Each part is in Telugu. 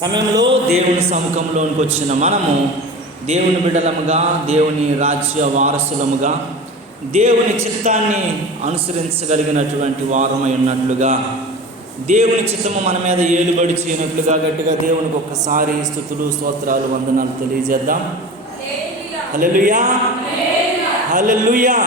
సమయంలో దేవుని సముఖంలోనికి వచ్చిన మనము దేవుని బిడ్డలముగా, దేవుని రాజ్య వారసులముగా, దేవుని చిత్తాన్ని అనుసరించగలిగినటువంటి వారమై ఉన్నట్లుగా, దేవుని చిత్తము మన మీద ఏలుబడి చేయనట్లుగా గట్టిగా దేవునికి ఒక్కసారి స్తుతులు, స్తోత్రాలు, వందనాలు తెలియజేద్దాం. హల్లెలూయా, హల్లెలూయా.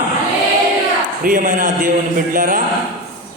ప్రియమైన దేవుని బిడ్డలారా,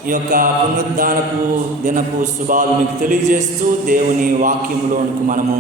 ఈ యొక్క పునరుద్ధానపు దినపు శుభాలు మీకు తెలియజేస్తూ దేవుని వాక్యంలోనికి మనము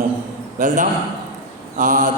వెళ్దాం.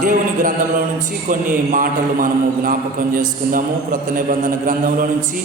దేవుని గ్రంథంలో నుంచి కొన్ని మాటలు మనము జ్ఞాపకం చేసుకుందాము. క్రొత్త నిబంధన గ్రంథంలో నుంచి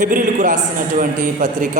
హెబ్రీలకు రాసినటువంటి పత్రిక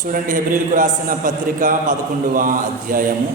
చూడండి. హెబ్రీలకు రాసిన పత్రిక 11వ అధ్యాయము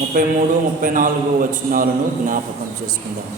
33, 34 వచనాలను జ్ఞాపకం చేసుకుందాం.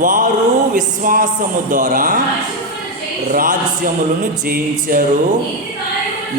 వారు విశ్వాసము ద్వారా రాజ్యములను జయించారు,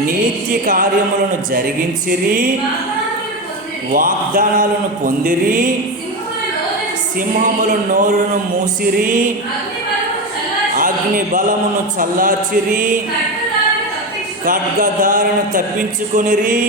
నీతి కార్యములను జరిగించిరి, వాగ్దానాలను పొందిరి, సింహముల నోరును మూసిరి, అగ్ని బలమును చల్లార్చిరి, ఖడ్గదారును తప్పించుకొనిరి,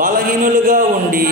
బలహీనులుగా ఉండి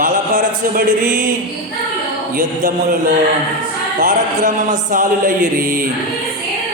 బలపరచబడిరి, యుద్ధములలో పరాక్రమశాలులయ్యిరి,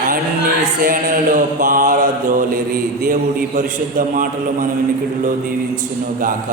అన్ని సేనలలో పారద్రోలిరి. దేవుడి పరిశుద్ధ మాటలు మన వినికిడిలో దీవించును గాక.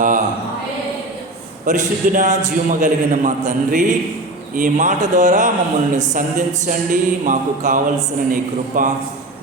పరిశుద్ధుడ, జీవము కలిగిన మా తండ్రి, ఈ మాట ద్వారా మమ్మల్ని సంధించండి. మాకు కావలసిన నీ కృప,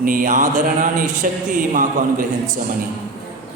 నీ ఆదరణ, నీ శక్తి మాకు అనుగ్రహించమని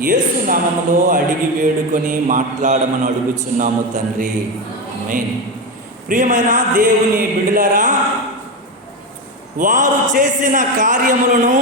యేసు నామములో అడిగి వేడుకొని మాట్లాడమని అడుగుచున్నాము తండ్రి. ఆమేన్. ప్రియమైన దేవుని బిడ్డలారా, వారు చేసిన కార్యములను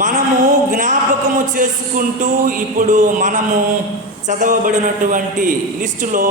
మనము జ్ఞాపకము చేసుకుంటూ ఇప్పుడు మనము చదవబడినటువంటి లిస్టులో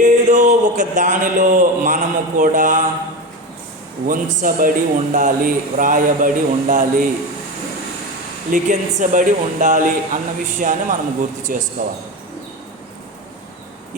ఏదో ఒక దానిలో మనము కూడా ఉంచబడి ఉండాలి, వ్రాయబడి ఉండాలి, లిఖించబడి ఉండాలి అన్న విషయాన్ని మనం గుర్తు చేసుకోవాలి.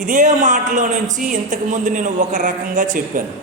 ఇదే మాటలో నుంచి ఇంతకుముందు నేను ఒక రకంగా చెప్పాను.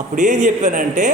అప్పుడు ఏం చెప్పానంటే,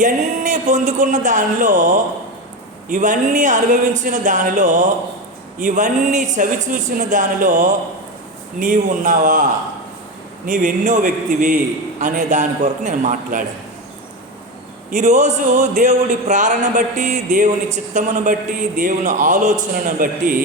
ఇవన్నీ పొందుకున్న దానిలో, ఇవన్నీ అనుభవించిన దానిలో, ఇవన్నీ చవి చూసిన దానిలో నీవు ఉన్నావా, నీవెన్నో వ్యక్తివి అనే దాని కొరకు నేను మాట్లాడాను. ఈరోజు దేవుడి ప్రేరణ బట్టి, దేవుని చిత్తమును బట్టి, దేవుని ఆలోచనను బట్టి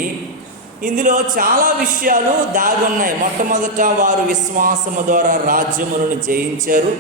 ఇందులో చాలా విషయాలు దాగున్నాయి. మొట్టమొదట వారు విశ్వాసము ద్వారా రాజ్యములను జయించారు,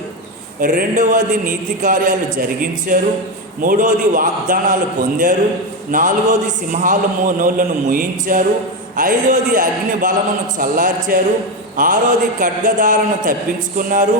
రెండవది నీతి కార్యాలు జరిగించారు, మూడవది వాగ్దానాలు పొందారు, నాలుగవది సింహాల నోళ్లను మూయించారు, ఐదవది అగ్ని బలమును చల్లార్చారు, ఆరోది ఖడ్గదారును తప్పించుకున్నారు,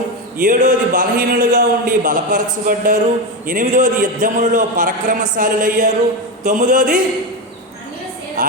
ఏడవది బలహీనులుగా ఉండి బలపరచబడ్డారు, ఎనిమిదవది యుద్ధములలో పరాక్రమశాలులయ్యారు, తొమ్మిదవది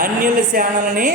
అన్యుల సేనలని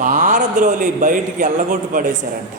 పారద్రోలి బయటికి ఎల్లగొట్టు పడేశారంట.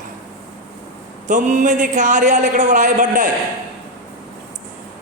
9 కార్యాలు ఇక్కడ వ్రాయబడ్డాయి.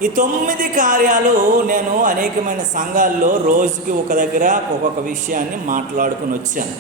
ఈ 9 కార్యాలు నేను అనేకమైన సంఘాల్లో రోజుకి ఒక దగ్గర ఒక్కొక్క విషయాన్ని మాట్లాడుకుని వచ్చాను.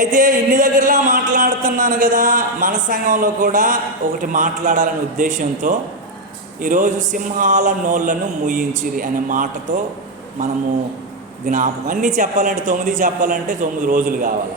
అయితే ఇన్ని దగ్గరలా మాట్లాడుతున్నాను కదా, మన సంఘంలో కూడా ఒకటి మాట్లాడాలనే ఉద్దేశంతో ఈరోజు సింహాల నోళ్లను మూయించిరి అనే మాటతో మనము జ్ఞాపకం. అన్నీ చెప్పాలంటే 9 చెప్పాలంటే 9 రోజులు కావాలి.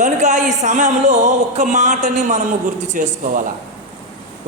కనుక ఈ సమయంలో ఒక్క మాటని మనము గుర్తు చేసుకోవాలా,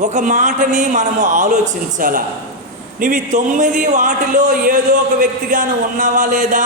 ఒక మాటని మనము ఆలోచించాలా. నువ్వు ఈ 9 వాటిలో ఏదో ఒక వ్యక్తిగా నువ్వు ఉన్నావా లేదా,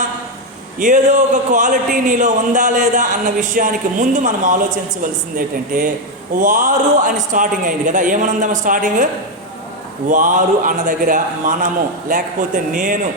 ఏదో ఒక క్వాలిటీ నీలో ఉందా లేదా అన్న విషయానికి ముందు మనం ఆలోచించవలసింది ఏంటంటే, వారు అని స్టార్టింగ్ అయింది కదా. ఏమనుందామా స్టార్టింగ్? వారు అన్న దగ్గర మనము లేకపోతే నేను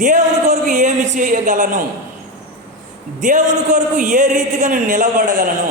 దేవుని కొరకు ఏమి చేయగలను, దేవుని కొరకు ఏ రీతిగా నేను నిలబడగలను,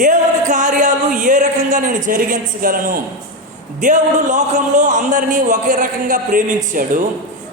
దేవుని కార్యాలు ఏ రకంగా నేను జరిగించగలను. దేవుడు లోకంలో అందరినీ ఒకే రకంగా ప్రేమించాడు,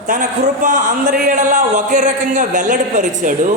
తన కృప అందరి ఎడలా ఒకే రకంగా వెల్లడిపరిచాడు,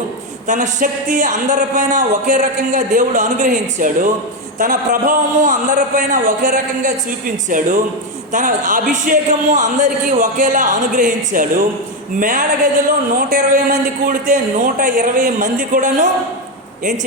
తన శక్తి అందరిపైన ఒకే రకంగా దేవుడు అనుగ్రహించాడు, తన ప్రభావము అందరిపైన ఒకే రకంగా చూపించాడు, తన అభిషేకము అందరికీ ఒకేలా అనుగ్రహించాడు. మేడగదిలో 120 మంది కూడితే 120 మంది కూడాను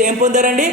ఏం పొందారండి?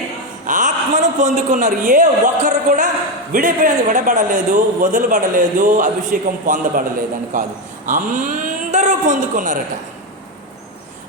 ఆత్మను పొందుకున్నారు. ఏ ఒక్కరు కూడా విడబడలేదు, వదలబడలేదు, అభిషేకం పొందబడలేదు అని కాదు, అందరూ పొందుకున్నారట.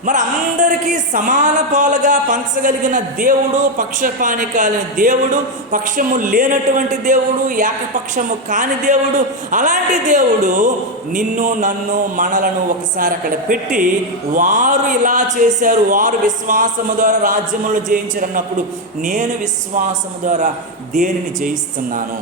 మరి అందరికీ సమాన పాలుగా పంచగలిగిన దేవుడు, పక్షపాణి కాని దేవుడు, పక్షము లేనటువంటి దేవుడు, ఏకపక్షము కాని దేవుడు, అలాంటి దేవుడు నిన్ను నన్ను మనలను ఒకసారి అక్కడ పెట్టి వారు ఇలా చేశారు, వారు విశ్వాసము ద్వారా రాజ్యములు జయించారు అన్నప్పుడు నేను విశ్వాసము ద్వారా దేనిని జయిస్తున్నాను?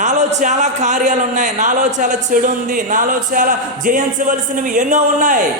నాలో చాలా కార్యాలు ఉన్నాయి, నాలో చాలా చెడు ఉంది, నాలో చాలా జయించవలసినవి ఎన్నో ఉన్నాయి.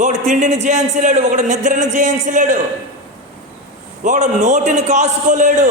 ఒకడు తిండిని జయించలేడు, ఒకడు నిద్రను జయించలేడు, ఒకడు నోటిని కాసుకోలేడు,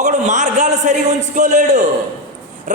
ఒకడు మార్గాలు సరిగా ఉంచుకోలేడు.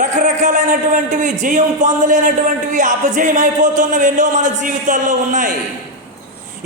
రకరకాలైనటువంటివి, జయం పొందలేనటువంటివి, అపజయం అయిపోతున్నవి ఎన్నో మన జీవితాల్లో ఉన్నాయి.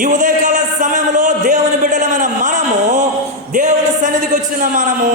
ఈ ఉదయకాల సమయంలో దేవుని బిడ్డలమైన మనము, దేవుని సన్నిధికి వచ్చిన మనము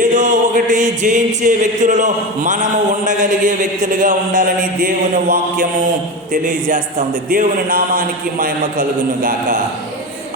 ఏదో ఒకటి జయించే వ్యక్తులలో మనము ఉండగలిగే వ్యక్తులుగా ఉండాలని దేవుని వాక్యము తెలియజేస్తూ ఉంది. దేవుని నామానికి మహిమ కలుగును గాక.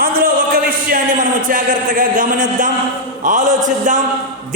అందులో ఒక విషయాన్ని మనం జాగ్రత్తగా గమనిద్దాం, ఆలోచిద్దాం.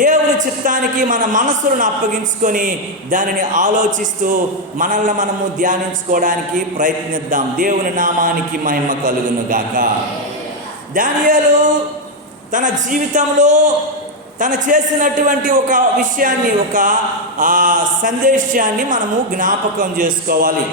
దేవుని చిత్తానికి మన మనస్సులను అప్పగించుకొని దానిని ఆలోచిస్తూ మనల్ని మనము ధ్యానించుకోవడానికి ప్రయత్నిద్దాం. దేవుని నామానికి మహిమ కలుగును గాక. దానియేలు తన జీవితంలో తను చేసినటువంటి ఒక విషయాన్ని, ఒక సందేశాన్ని మనము జ్ఞాపకం చేసుకోవాలి.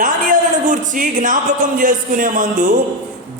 దానియేలును గూర్చి జ్ఞాపకం చేసుకునే ముందు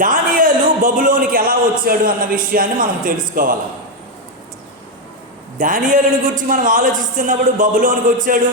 దానియేలు బబులోనికి ఎలా వచ్చాడు అన్న విషయాన్ని మనం తెలుసుకోవాలి. దానియేలుని గురించి మనం ఆలోచిస్తున్నప్పుడు బబులోనికి వచ్చాడు,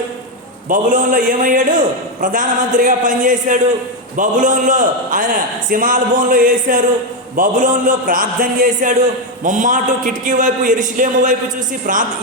బబులోన్లో ఏమయ్యాడు? ప్రధానమంత్రిగా పనిచేశాడు. బబులోన్లో ఆయన సింహాల బోన్లో వేశారు, బబులోన్లో ప్రార్థన చేశాడు. ముమ్మాటు కిటికీ వైపు, యెరూషలేము వైపు చూసి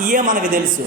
ఇయే మనకు తెలుసు.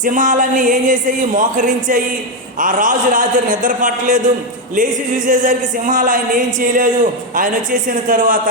సింహాలన్నీ ఏం చేసాయి? మోకరించాయి. ఆ రాజు రాత్రి నిద్ర పట్టలేదు, లేచి చూసేసరికి సింహాలు ఆయన ఏం చేయలేదు. ఆయన వచ్చేసిన తర్వాత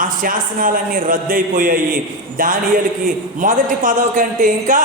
ఆ శాసనాలన్నీ రద్దయిపోయాయి. దానియేలుకి మొదటి పదవి కంటే ఇంకా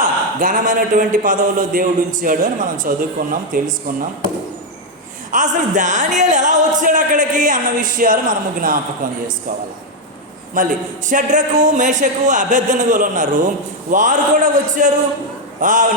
ఘనమైనటువంటి పదవిలో దేవుడు ఉంచాడు అని మనం చదువుకున్నాం, తెలుసుకున్నాం. అసలు దానియేలు ఎలా వచ్చాడు అక్కడికి అన్న విషయాలు మనము జ్ఞాపకం చేసుకోవాలి. మళ్ళీ షడ్రకు, మేషకు, అబేద్నెగోలు ఉన్నారు, వారు కూడా వచ్చారు.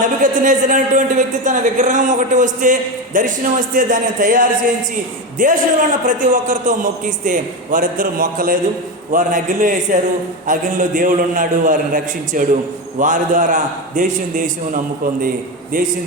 నెబుకద్నెజరు అనేటువంటి వ్యక్తి తన విగ్రహం ఒకటి వస్తే, దర్శనం వస్తే దాన్ని తయారు చేయించి దేశంలో ఉన్న ప్రతి ఒక్కరితో మొక్కిస్తే వారిద్దరూ మొక్కలేదు. వారిని అగ్నిలో వేశారు, అగ్నిలో దేవుడు ఉన్నాడు, వారిని రక్షించాడు. వారి ద్వారా దేశం నమ్ముకుంది,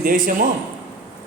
దేశము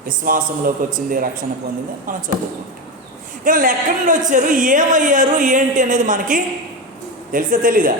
విశ్వాసంలోకి వచ్చింది, రక్షణ పొందింది మనం చదువుకుంటాం. కానీ ఎక్కడి నుండి వచ్చారు, ఏమయ్యారు, ఏంటి అనేది మనకి తెలుసా? తెలీదా?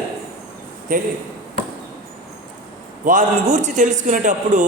తెలియదు. వారిని గూర్చి తెలుసుకునేటప్పుడు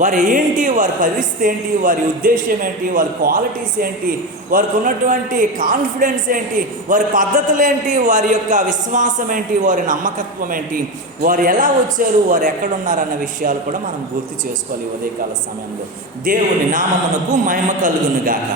వారు ఏంటి, వారి పరిస్థితి ఏంటి, వారి ఉద్దేశం ఏంటి, వారి క్వాలిటీస్ ఏంటి, వారికి ఉన్నటువంటి కాన్ఫిడెన్స్ ఏంటి, వారి పద్ధతులు ఏంటి, వారి యొక్క విశ్వాసం ఏంటి, వారి నమ్మకత్వం ఏంటి, వారు ఎలా వచ్చారు, వారు ఎక్కడున్నారన్న విషయాలు కూడా మనం గుర్తు చేసుకోవాలి ఉదయకాల సమయంలో. దేవుని నామమునకు మహిమ కలుగును గాక.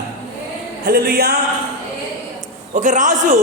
హల్లెలూయా. ఒక రాజు,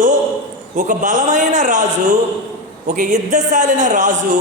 ఒక బలమైన రాజు, ఒక యుద్ధశాలిన రాజు,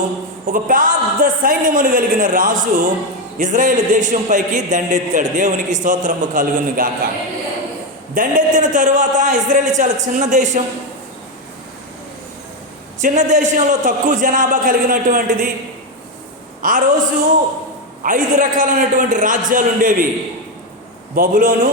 ఒక పెద్ద సైన్యమును కలిగిన రాజు ఇజ్రాయేల్ దేశంపైకి దండెత్తాడు. దేవునికి స్తోత్రము కలుగును గాక. దండెత్తిన తరువాత ఇజ్రాయేల్ చాలా చిన్న దేశంలో తక్కువ జనాభా కలిగినటువంటిది. ఆ రోజు 5 రకాలైనటువంటి రాజ్యాలు ఉండేవి: బబులోను,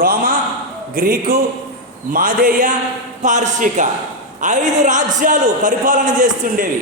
రోమా, గ్రీకు, మాదేయ, పార్షిక. 5 రాజ్యాలు పరిపాలన చేస్తుండేవి.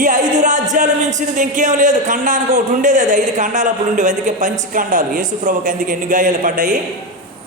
ఈ 5 రాజ్యాలు మించినది ఇంకేం లేదు. ఖండానికి ఒకటి ఉండేది, అది 5 ఖండాలు అప్పుడు ఉండేవి. అందుకే పంచఖండాలు. యేసుప్రభుకి అందుకే ఎన్ని గాయాలు పడ్డాయి?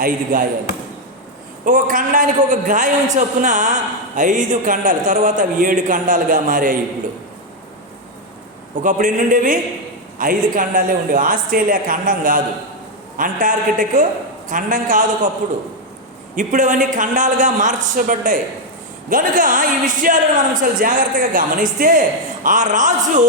5 గాయాలు. ఒక ఖండానికి ఒక గాయం చొప్పున 5 ఖండాలు. తర్వాత అవి 7 ఖండాలుగా మారాయి. ఇప్పుడు ఒకప్పుడు ఎన్ని ఉండేవి? 5 ఖండాలే ఉండేవి. ఆస్ట్రేలియా ఖండం కాదు, అంటార్కిటిక్ ఖండం కాదు ఒకప్పుడు. ఇప్పుడు అవన్నీ ఖండాలుగా మార్చబడ్డాయి. కనుక ఈ విషయాలను మనం చాలా జాగ్రత్తగా గమనిస్తే, ఆ రాజు,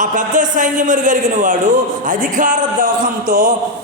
ఆ పెద్ద సైన్యములు కలిగిన వాడు అధికార దోహంతో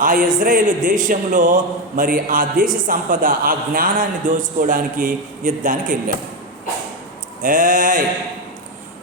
ఆ ఇజ్రాయేలు దేశంలో మరి ఆ దేశ సంపద, ఆ జ్ఞానాన్ని దోచుకోవడానికి యుద్ధానికి వెళ్ళాడు.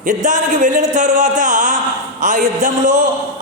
యుద్ధానికి వెళ్ళిన తర్వాత ఆ యుద్ధంలో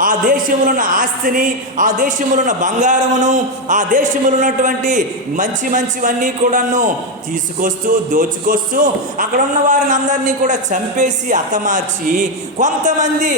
ఆ దేశంలో ఉన్న ఆస్తిని, ఆ దేశంలో ఉన్న బంగారమును, ఆ దేశంలో ఉన్నటువంటి మంచివన్నీ కూడాను తీసుకొస్తూ దోచుకొస్తూ అక్కడ ఉన్న వారిని అందరినీ కూడా చంపేసి హతమార్చి కొంతమంది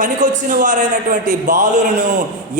పనికొచ్చిన వారైనటువంటి బాలులను,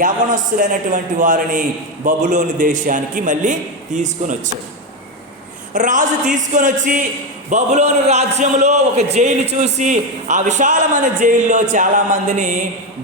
యవనస్తులైనటువంటి వారిని బబులోను దేశానికి మళ్ళీ తీసుకొని వచ్చాడు. రాజు తీసుకొని వచ్చి బబులోను రాజ్యంలో ఒక జైలు చూసి ఆ విశాలమైన జైల్లో చాలామందిని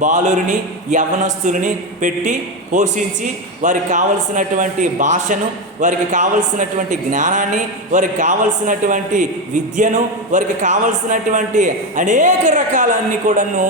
బాలురిని, యవనస్తులని పెట్టి పోషించి వారికి కావలసినటువంటి భాషను, వారికి కావలసినటువంటి జ్ఞానాన్ని, వారికి కావలసినటువంటి విద్యను, వారికి కావలసినటువంటి అనేక రకాలన్నీ కూడాను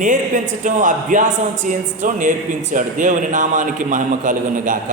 నేర్పించటం, అభ్యాసం చేయించటం నేర్పించాడు. దేవుని నామానికి మహిమ కలుగును గాక.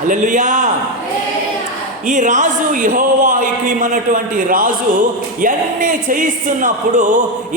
హల్లెలూయా. ఈ రాజు యెహోవాహీకీము అన్నటువంటి రాజు ఎన్ని చేయిస్తున్నప్పుడు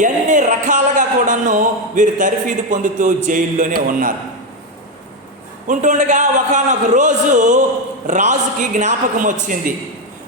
ఎన్ని రకాలుగా కూడాను వీరు తర్ఫీదు పొందుతూ జైల్లోనే ఉన్నారు. ఉంటుండగా ఒకానొక రోజు రాజుకి జ్ఞాపకం వచ్చింది,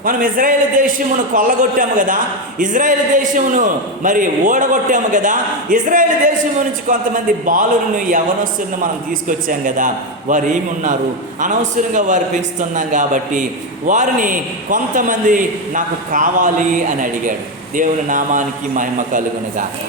మనం ఇజ్రాయేల్ దేశమును కొల్లగొట్టాము కదా, ఇజ్రాయేల్ దేశమును మరి ఓడగొట్టాము కదా, ఇజ్రాయేల్ దేశము నుంచి కొంతమంది బాలులను, యవనస్తులను మనం తీసుకొచ్చాం కదా, వారు ఏమి ఉన్నారు, అనవసరంగా వారు పెంచుతున్నాం కాబట్టి వారిని కొంతమంది నాకు కావాలి అని అడిగాడు. దేవుని నామానికి మహిమ కలుగునుగాక.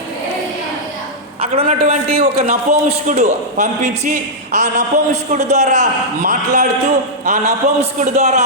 అక్కడ ఉన్నటువంటి ఒక నపుంసకుడు పంపించి ఆ నపుంసకుడు ద్వారా మాట్లాడుతూ, ఆ నపుంసకుడు ద్వారా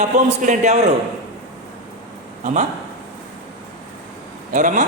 నపుంసకుడు అంటే ఎవరు అమ్మా? ఎవరమ్మా?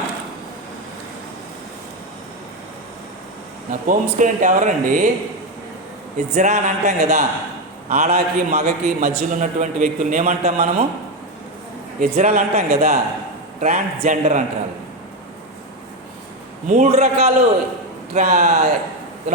నపుంసకుడు అంటే ఎవరండి? ఇజ్రా అని అంటాం కదా, ఆడకి మగకి మధ్యలో ఉన్నటువంటి వ్యక్తులను ఏమంటాం మనము? ఇజ్రాలు అంటాం కదా, ట్రాన్స్జెండర్ అంటారు. 3 రకాలు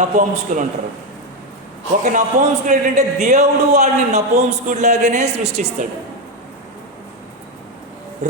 నపుంసకులు ఉంటారు. ఒక నపుంసకుడు ఏంటంటే దేవుడు వాడిని నపుంసకుడిలాగానే సృష్టిస్తాడు.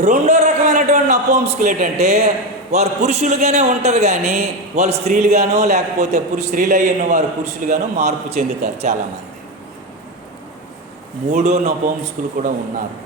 రెండో రకమైనటువంటి నపుంసకులు ఏంటంటే వారు పురుషులుగానే ఉంటారు కానీ వాళ్ళు స్త్రీలుగానో లేకపోతే స్త్రీలు అయ్యున్న వారు పురుషులుగానో మార్పు చెందుతారు చాలామంది. 3వ నపుంసకులు కూడా ఉన్నారు.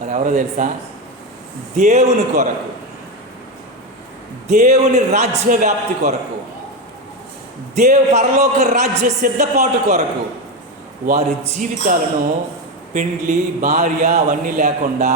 మరి ఎవరో తెలుసా? దేవుని కొరకు, దేవుని రాజ్య వ్యాప్తి కొరకు, పరలోక రాజ్య సిద్ధపాటు కొరకు వారి జీవితాలను పెండ్లి, భార్య అవన్నీ లేకుండా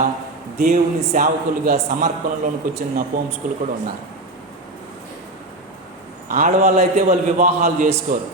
దేవుని సేవకులుగా సమర్పణలోనికి వచ్చిన నపుంసకులు కూడా ఉన్నారు. ఆడవాళ్ళు అయితే వాళ్ళు వివాహాలు చేసుకోరు.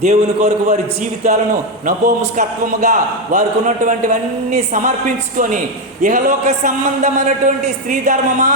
దేవుని కొరకు వారి జీవితాలను నపుంసకత్వముగా వారికి ఉన్నటువంటివన్నీ సమర్పించుకొని ఇహలోక సంబంధమైనటువంటి స్త్రీ ధర్మమా,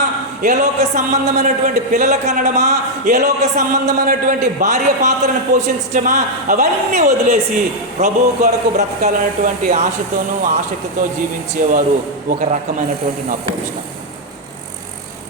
ఇహలోక సంబంధమైనటువంటి పిల్లల కనడమా, ఇహలోక సంబంధమైనటువంటి భార్య పాత్రను పోషించటమా అవన్నీ వదిలేసి ప్రభువు కొరకు బ్రతకాలన్నటువంటి ఆశతోనూ ఆసక్తితో జీవించేవారు ఒక రకమైనటువంటి నపుంసకం.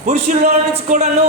పురుషుల్లో నుంచి కూడాను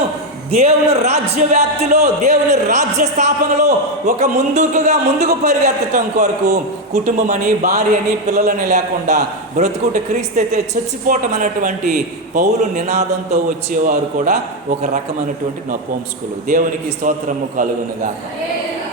దేవుని రాజ్య వ్యాప్తిలో, దేవుని రాజ్య స్థాపనలో ఒక ముందుకు పరిగెత్తటం కొరకు కుటుంబం అని, భార్య అని, పిల్లలని లేకుండా బ్రతుకుట క్రీస్తు అయితే చచ్చిపోవటం అనేటువంటి పౌలు నినాదంతో వచ్చేవారు కూడా ఒక రకమైనటువంటి నపుంసకులు. దేవునికి స్తోత్రము కలుగునుగాక.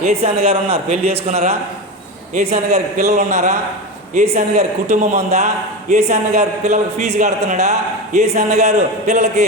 ఏసాన్న గారు ఉన్నారు, పెళ్లి చేసుకున్నారా? ఏసాన్న గారికి పిల్లలు ఉన్నారా? ఏసాన్న గారి కుటుంబం ఉందా? ఏసాన్న గారు పిల్లలకు ఫీజు కడుతున్నాడా? ఏసాన్న గారు పిల్లలకి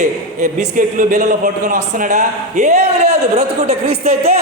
బిస్కెట్లు బిల్లలు పట్టుకొని వస్తున్నాడా? ఏమి లేదు. బ్రతుకుంటే క్రీస్తు అయితే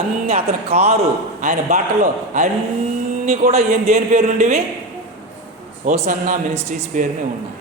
అన్నీ, అతని కారు, ఆయన బట్టలు అన్నీ కూడా దేని పేరు నుండివి? హోసన్నా మినిస్ట్రీస్ పేరునే ఉన్నాయి.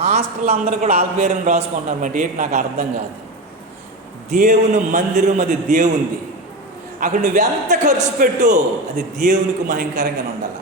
హాస్టల్ అందరూ కూడా వాళ్ళ పేరుని రాసుకుంటున్నారు. మరి ఏంటి నాకు అర్థం కాదు. దేవుని మందిరం అది దేవుంది. అక్కడ నువ్వెంత ఖర్చు పెట్టు అది దేవునికి మహిమకరంగానే ఉండాలి.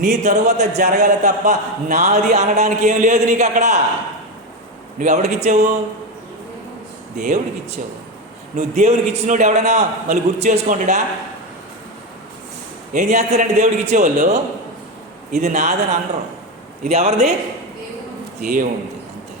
నీ తరువాత జరగాలి తప్ప నాది అనడానికి ఏం లేదు నీకు. అక్కడ నువ్వు ఎవరికి ఇచ్చావు? దేవుడికి ఇచ్చావు. నువ్వు దేవునికి ఇచ్చినోడు ఎవడైనా మళ్ళీ గుర్తు చేసుకుంటాడా? ఏం చేస్తారంటే దేవుడికి ఇచ్చేవాళ్ళు ఇది నాదని అనరు. ఇది ఎవరిది? దేవునిది. అంతే.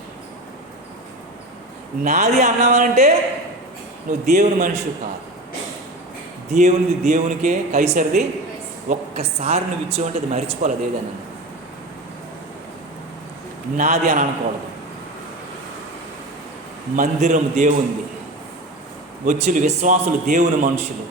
నాది అన్నావనంటే నువ్వు దేవుని మనిషి కాదు. దేవునిది దేవునికే, కైసరిది ఒక్కసారి నువ్వు ఇచ్చావంటే అది మర్చిపోవాలి. అదేదన్నా నాది అని అనకూడదు. మందిరం దేవుంది, వచ్చులు విశ్వాసులు దేవుని మనుషులు.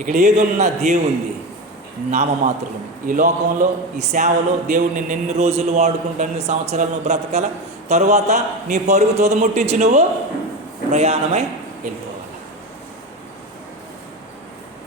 ఇక్కడ ఏదున్నా దేవుంది. నామమాత్రులు. ఈ లోకంలో ఈ సేవలో దేవుడిని ఎన్ని రోజులు వాడుకుంటా, ఎన్ని సంవత్సరాలు నువ్వు బ్రతకాల, తరువాత నీ పరుగు తొదముట్టించి నువ్వు ప్రయాణమై వెళ్ళిపోవాలి.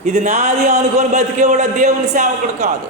ఇది నాది అనుకొని బతికేవాడు దేవుని సేవకుడు కాదు.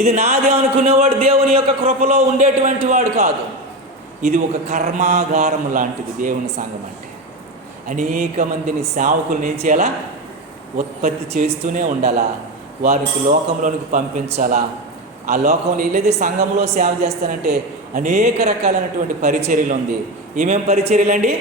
ఇది నాది అనుకునేవాడు దేవుని యొక్క కృపలో ఉండేటువంటి వాడు కాదు. ఇది ఒక కర్మాగారం లాంటిది దేవుని సంఘం అంటే. అనేక మందిని సేవకులు ఏం చేయాలా? ఉత్పత్తి చేస్తూనే ఉండాలా, వారికి లోకంలోనికి పంపించాలా. ఆ లోకంలో లేదా సంఘంలో సేవ చేస్తానంటే అనేక రకాలైనటువంటి పరిచర్యలు ఉంది. ఏమేం పరిచర్యలు అండి?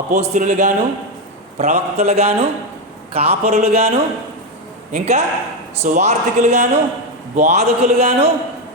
అపోస్తులు గాను, ప్రవక్తలు గాను, కాపరులు గాను, ఇంకా సువార్థికులు గాను, బోధకులు గాను,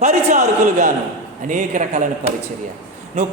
పరిచారకులు గాను, అనేక రకాలైన పరిచర్య. నువ్వు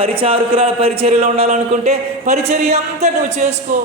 పరిచారకుల పరిచర్యలో ఉండాలనుకుంటే పరిచర్య అంతా నువ్వు చేసుకో.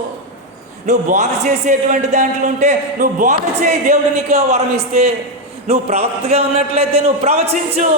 నువ్వు బోధ చేసేటువంటి దాంట్లో ఉంటే నువ్వు బోధ చేయి, దేవుడు నీకు వరం ఇస్తే. నువ్వు ప్రవక్తగా ఉన్నట్లయితే నువ్వు ప్రవచించు.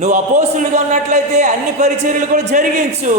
నువ్వు అపోస్తులుగా ఉన్నట్లయితే అన్ని పరిచర్యలు కూడా జరిగించు.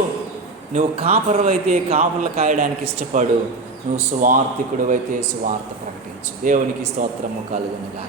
నువ్వు కాపరు అయితే కాపులు కాయడానికి ఇష్టపడు. నువ్వు సువార్థికుడు అయితే సువార్త ప్రకటించు. దేవునికి స్తోత్రము కలుగునుగా.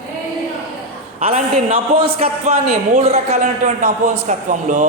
అలాంటి నపుంసకత్వాన్ని, 3 రకాలైనటువంటి నపుంసకత్వంలో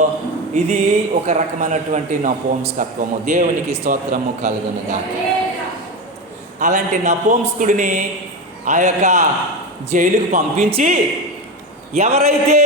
ఇది ఒక రకమైనటువంటి నపుంసకత్వము. దేవునికి స్తోత్రము కలుగునుగా. అలాంటి నపుంసకుడిని ఆ యొక్క జైలుకు పంపించి ఎవరైతే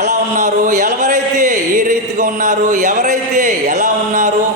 ఎలా ఉన్నారు, ఎవరైతే ఏ రీతిగా ఉన్నారు, ఎవరైతే ఎలా ఉన్నారు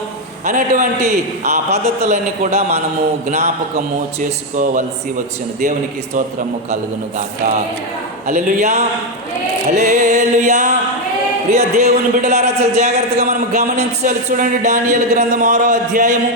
అనేటువంటి ఆ పద్ధతులన్నీ కూడా మనము జ్ఞాపకము చేసుకోవలసి వచ్చిన. దేవునికి స్తోత్రము కలుగును గాక. హల్లెలూయా, హల్లెలూయా. ప్రియ దేవుని బిడ్డలారా, చాలా జాగ్రత్తగా మనం గమనించాలి. చూడండి, దానియేలు గ్రంథం 6వ అధ్యాయము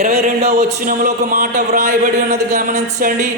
22వ వచనంలో ఒక మాట వ్రాయబడి ఉన్నది, గమనించండి.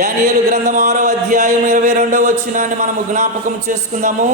దానియేలు గ్రంథం 6వ అధ్యాయం 22వ వచనాన్ని మనము జ్ఞాపకం చేసుకుందాము.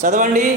చదవండి.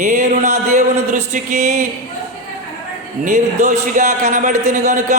నేను నా దేవుని దృష్టికి నిర్దోషిగా కనబడితేను గనుక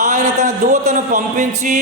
ఆయన తన దూతను పంపించి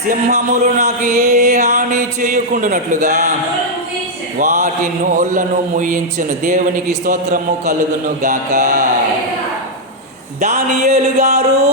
సింహములు నాకు ఏ హాని చేయకుండానట్లుగా వాటి నోళ్లను ముయించెను. దేవునికి స్తోత్రము కలుగును గాక. దానియేలు గారు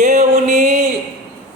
దేవుని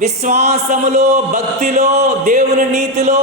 విశ్వాసములో, భక్తిలో, దేవుని నీతిలో,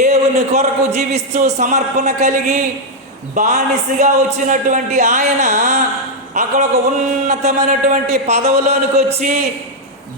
దేవుని కొరకు జీవిస్తూ సమర్పణ కలిగి బానిసగా వచ్చినటువంటి ఆయన అక్కడ ఒక ఉన్నతమైనటువంటి పదవిలోనికి వచ్చి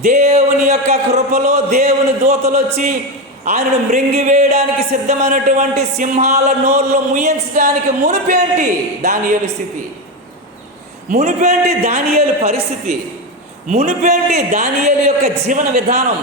దేవుని యొక్క కృపలో దేవుని దూతలు వచ్చి ఆయనను మృంగివేయడానికి సిద్ధమైనటువంటి సింహాల నోళ్ళు ముయించడానికి మునిపేంటి దానియేలు స్థితి, మునిపేంటి దానియేలు పరిస్థితి, మునిపేంటి దానియేలు యొక్క జీవన విధానం,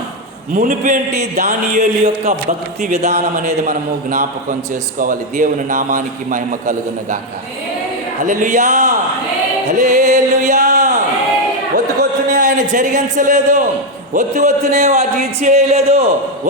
మునిపేంటి దానియేలు యొక్క భక్తి విధానం అనేది మనము జ్ఞాపకం చేసుకోవాలి. దేవుని నామానికి మహిమ కలుగును గాక. హల్లెలూయా, హల్లెలూయా. ఒత్తుకొత్తునే ఆయన జరిగించలేదు, ఒత్తునే వాటి ఇచ్చేయలేదు,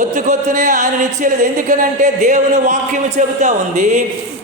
ఒత్తునే ఆయన ఇచ్చేయలేదు. ఎందుకనంటే దేవుని వాక్యం చెబుతా ఉంది,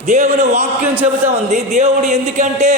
దేవుని వాక్యం చెబుతా ఉంది. దేవుడు ఎందుకంటే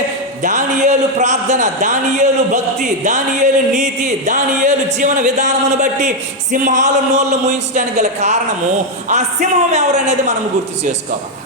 దానియేలు ప్రార్థన, దానియేలు భక్తి, దానియేలు నీతి, దానియేలు జీవన విధానమును బట్టి సింహాల నోళ్ళు ముయించడానికి గల కారణము ఆ సింహం ఎవరనేది మనం గుర్తు చేసుకోవాలి.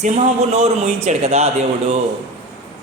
సింహము నోరు ముయించాడు కదా దేవుడు.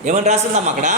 ఏమని రాస్తుందమ్మా అక్కడ?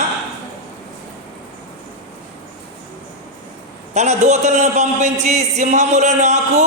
తన దూతలను పంపించి సింహములను నాకు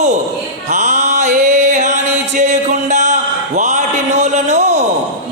ఏ హాని చేయకుండా వాటి నోలను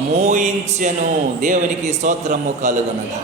మూయించెను. దేవునికి స్తోత్రము కలుగునగా.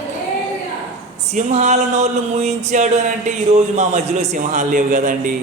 సింహాల నోళ్ళు మూయించాడు అని అంటే ఈరోజు మా మధ్యలో సింహాలు లేవు కదండి.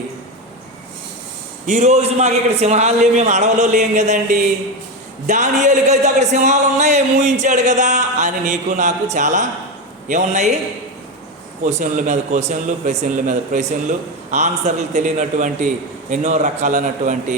ఈరోజు మాకు ఇక్కడ సింహాలు లేవు, మేము అడవిలో లేం కదండి. దానియేలుకైతే అక్కడ సింహాలు ఉన్నాయి, మూయించాడు కదా అని నీకు నాకు చాలా ఏమున్నాయి? క్వశ్చన్ల మీద క్వశ్చన్లు, ప్రశ్నల మీద ప్రశ్నలు, ఆన్సర్లు తెలియనటువంటి ఎన్నో రకాలైనటువంటి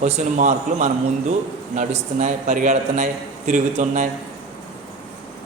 క్వశ్చన్ మార్కులు మన ముందు నడుస్తున్నాయి, పరిగెడుతున్నాయి, తిరుగుతున్నాయి,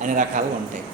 అన్ని రకాలుగా ఉంటాయి.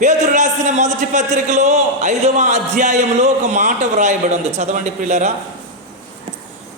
పేతురు రాసిన మొదటి పత్రికలో 5వ అధ్యాయంలో ఒక మాట వ్రాయబడి ఉంది. చదవండి పిల్లరా.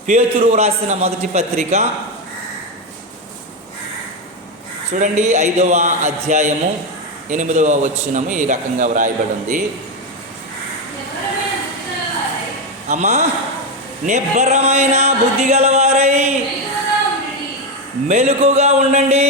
పేతురు రాసిన మొదటి పత్రిక చూడండి, 5వ అధ్యాయము 8వ వచనము ఈ రకంగా వ్రాయబడి ఉంది. అమ్మా, నిబ్బరమైన బుద్ధి గలవారై మెలకుగా ఉండండి.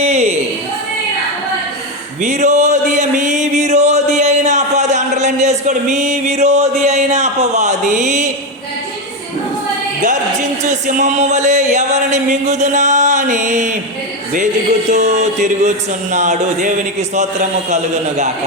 మీ విరోధి అయిన అపవాది, అండర్లైన్ చేసుకోండి, మీ విరోధి అయిన అపవాది గర్జించు సింహము వలె ఎవరిని మింగుదునా అని వెదుగుతూ తిరుగుచున్నాడు. దేవునికి స్తోత్రము కలుగునుగాక.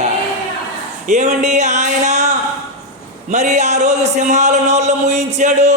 ఏమండి, ఆయన మరి ఆ రోజు సింహాల నోళ్ళు మూయించాడు.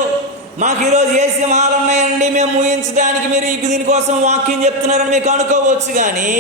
మాకు ఈరోజు ఏ సింహాలు ఉన్నాయండి మేము మూయించడానికి, మీరు దీనికోసం వాక్యం చెప్తున్నారని మీకు అనుకోవచ్చు. కానీ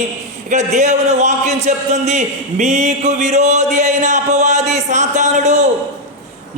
ఇక్కడ దేవుని వాక్యం చెప్తుంది, మీకు విరోధి అయిన అపవాది సాతానుడు,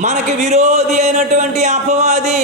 మనకి విరోధి అయినటువంటి అపవాది,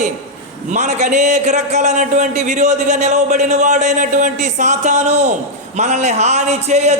మనకు అనేక రకాలైనటువంటి విరోధిగా నిలవబడిన వాడైనటువంటి సాతాను, మనల్ని హాని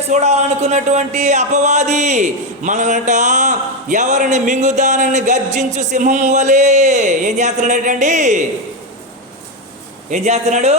చూడాలనుకున్నటువంటి అపవాది మనల్నట ఎవరిని మింగుదానని గర్జించు సింహం వలె ఏం చేస్తున్నాడటండి? ఏం చేస్తున్నాడు?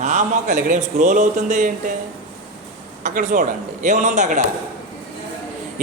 నా మొక్కలు ఇక్కడేం స్క్రోల్ అవుతుంది ఏంటి? అక్కడ చూడండి ఏమనుంది అక్కడ,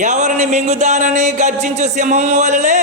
ఎవరిని మింగుదానని గర్జించు సింహం వలె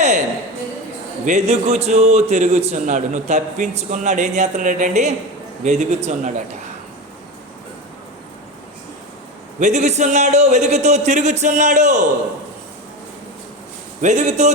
వెదుకుచూ తిరుగుచున్నాడు. నువ్వు తప్పించుకున్నాడు, ఏం చేస్తున్నాడటండి? వెదుకుచున్నాడట. వెదుకుతున్నాడు, వెదుకుతూ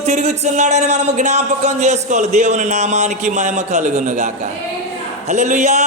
తిరుగుచున్నాడని మనము జ్ఞాపకం చేసుకోవాలి. దేవుని నామానికి మహిమ కలుగునుగాక. హల్లెలూయా,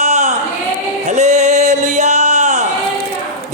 హల్లెలూయా.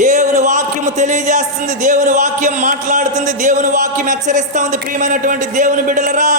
దేవుని వాక్యము తెలియజేస్తుంది, దేవుని వాక్యం మాట్లాడుతుంది, దేవుని వాక్యం హెచ్చరిస్తూ ఉంది. ప్రియమైనటువంటి దేవుని బిడ్డలరా,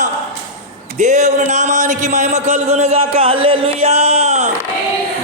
దేవుని నామానికి మహిమ కలుగునుగాక. హల్లెలూయా.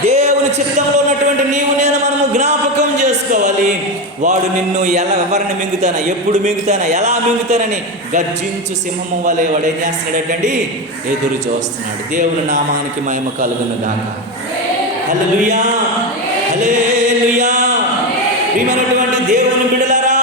దేవుని చిత్తంలో ఉన్నటువంటి నీవు నేను మనము జ్ఞాపకం చేసుకోవాలి. వాడు నిన్ను ఎవరిని మింగుతానా, ఎప్పుడు మింగుతానా, ఎలా మింగుతానని గర్జించు సింహము వలె వాడు ఏం చేస్తున్నాడటండి? ఎదురు చూస్తున్నాడు. దేవుని నామానికి మహిమ కలుగునుగాక. హల్లెలూయా, హల్లెలూయా. ప్రియమైనటువంటి దేవుని బిడ్డలారా,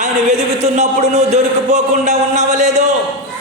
ఆయన వెదుగుతున్నప్పుడు నువ్వు దొరికిపోకుండా ఉన్నావా లేదో?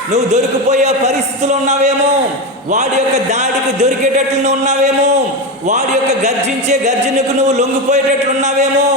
నువ్వు దొరికిపోయే పరిస్థితులు ఉన్నావేమో, వాడి యొక్క దాడికి దొరికేటట్లు ఉన్నావేమో, వాడి యొక్క గర్జనకు నువ్వు లొంగిపోయేటట్లు ఉన్నావేమో,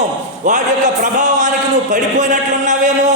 వాడి యొక్క ప్రభావానికి నువ్వు పడిపోయినట్లున్నావేమో,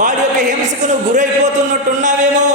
వాడి యొక్క హింసకు నువ్వు గురైపోతున్నట్టున్నావేమో,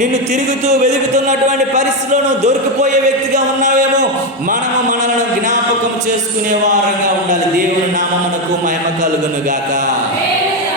నిన్ను తిరుగుతూ వెదుగుతున్నటువంటి పరిస్థితిలో నువ్వు దొరికిపోయే వ్యక్తిగా ఉన్నావేమో. మనము మనలను జ్ఞాపకం చేసుకునే వారంగా ఉండాలి. దేవుని నామమునకు మహిమ కలుగునుగాక.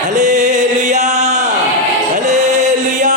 హల్లెలూయా, హల్లెలూయా.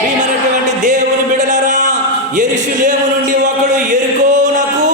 ప్రియమైనటువంటి దేవుని బిడ్డలారా, యెరూషలేము నుండి ఒకడు యెరికోనకు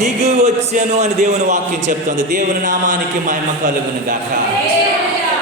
దిగి వచ్చెను అని దేవుని వాక్యం చెప్తుంది. దేవుని నామానికి మహిమ కలుగునుగాక.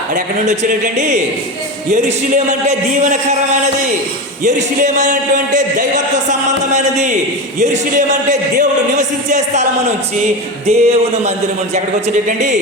అది ఎక్కడి నుండి వచ్చేటండి? యెరూషలేము అంటే దీవెనకరమైనది, యెరూషలేము అనేటువంటి దైవత్వ సంబంధమైనది, యెరూషలేము అంటే దేవుడు నివసించే స్థలము నుంచి, దేవుని మందిరం నుంచి ఎక్కడికి వచ్చేటండి?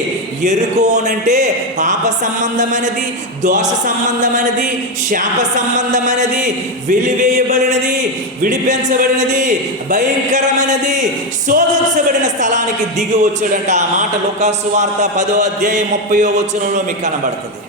యెరికోనంటే పాప సంబంధమైనది, దోష సంబంధమైనది, శాప సంబంధమైనది, వెలివేయబడినది, విడిపించబడినది, భయంకరమైనది, శోధించబడిన స్థలానికి దిగి వచ్చాడంట. ఆ మాట లూకా సువార్త 10వ అధ్యాయం 30వ వచనంలో మీకు కనబడుతుంది.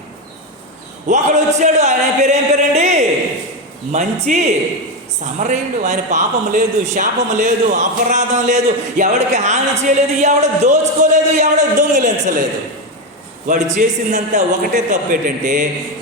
ఒకడు వచ్చాడు, ఆయన పేరు ఏం పేరండి? మంచి సమరయుడు. ఆయన పాపం లేదు, శాపం లేదు, అపరాధం లేదు, ఎవడికి హాని చేయలేదు, ఎవడ దోచుకోలేదు, ఎవడ దొంగిలించలేదు. వాడు చేసిందంతా ఒకటే తప్పేటంటే,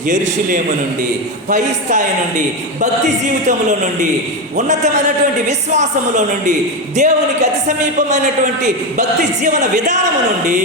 యెరూషలేము నుండి, పై స్థాయి నుండి, భక్తి జీవితంలో నుండి, ఉన్నతమైనటువంటి విశ్వాసములో నుండి, దేవునికి అతి సమీపమైనటువంటి భక్తి జీవన విధానము నుండి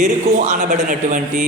యెరికో అనబడినటువంటి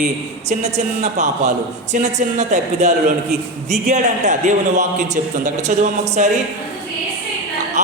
చిన్న చిన్న పాపాలు, చిన్న చిన్న తప్పిదాలలోనికి దిగాడంట. దేవుని వాక్యం చెప్తుంది. అక్కడ చదువు ఒకసారి.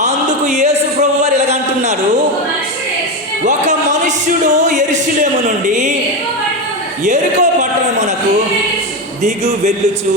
అందుకు యేసు ప్రభువు వారు ఇలాగ అంటున్నారు, ఒక మనుష్యుడు యెరూషలేము నుండి యెరికో పట్టణమునకు దిగు వెళ్ళుచు,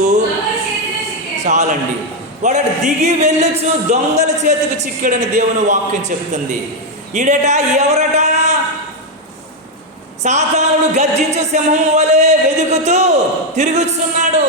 చాలండి, వాడు దిగి వెళ్ళుచు దొంగల చేతికి చిక్కాడని దేవుని వాక్యం చెప్తుంది. ఈడట ఎవరట? సాతానుడు గర్జించు సింహం వలె వెదుకుతూ తిరుగుతున్నాడు.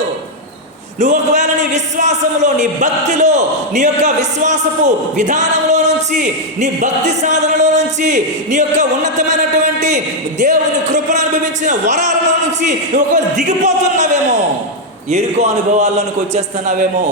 నువ్వు ఒకవేళ నీ విశ్వాసములో, నీ భక్తిలో, నీ యొక్క విశ్వాసపు విధానంలో నుంచి, నీ భక్తి సాధనలో నుంచి, నీ యొక్క ఉన్నతమైనటువంటి దేవుని కృపను అనుభవించిన వరాలలో నుంచి నువ్వు ఒకవేళ దిగిపోతున్నావేమో, యెరికో అనుభవాల్లోనికి వచ్చేస్తున్నావేమో,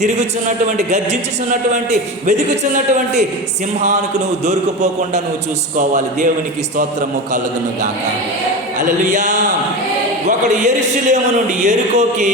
తిరుగుచున్నటువంటి, గర్జించుచున్నటువంటి, వెదుకుచున్నటువంటి సింహానికి నువ్వు దొరికిపోకుండా నువ్వు చూసుకోవాలి. దేవునికి స్తోత్రము కలుగునుగాక. హల్లెలూయా. ఒకడు యెరూషలేము నుండి యెరికోకి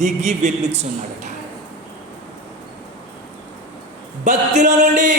దిగి వెళ్ళుచున్నాడట. భక్తిలో నుండి,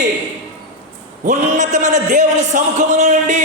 ఉన్నతమైన దేవుని సముఖములో నుండి,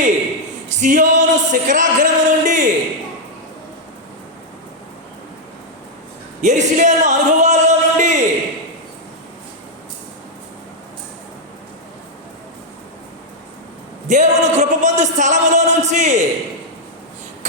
సియోను శిఖరాగ్రము నుండి, యెరూషలేము అనుభవాలలో నుండి, దేవుని కృప పొందు స్థలములో నుంచి,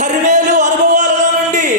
కర్మేలు అనుభవాలలో నుండి,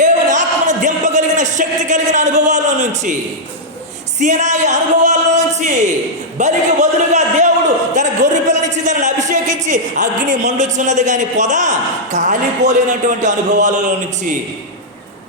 దేవుని ఆత్మను దింపగలిగిన శక్తి కలిగిన అనుభవాల్లో నుంచి, సీనాయి అనుభవాల్లో నుంచి, బలికి బదులుగా దేవుడు తన గొర్రె పిల్లనిచ్చి దానిని అభిషేకించి అగ్ని మండుచున్నది కానీ పొద కాలిపోలేనటువంటి అనుభవాలలో నుంచి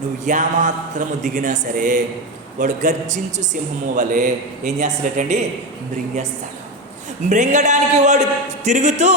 నువ్వు ఏమాత్రము దిగినా సరే వాడు గర్జించు సింహము వలె ఏం చేస్తాడటండి? మృంగేస్తాడు. మృంగడానికి వాడు తిరుగుతూ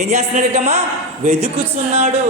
ఏం చేస్తున్నాడటమ్మా? వెదుకుచున్నాడు.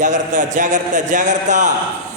జాగ్రత్త జాగ్రత్త జాగ్రత్త.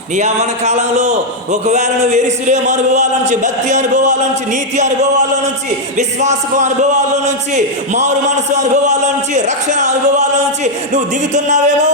నీ యవ్వన కాలంలో ఒకవేళ నువ్వు యెరూషలేము అనుభవాల నుంచి, భక్తి అనుభవాల నుంచి, నీతి అనుభవాల నుంచి, విశ్వాసపు అనుభవాల నుంచి, మారు మనసు అనుభవాల నుంచి, రక్షణ అనుభవాల నుంచి నువ్వు దిగుతున్నావేమో,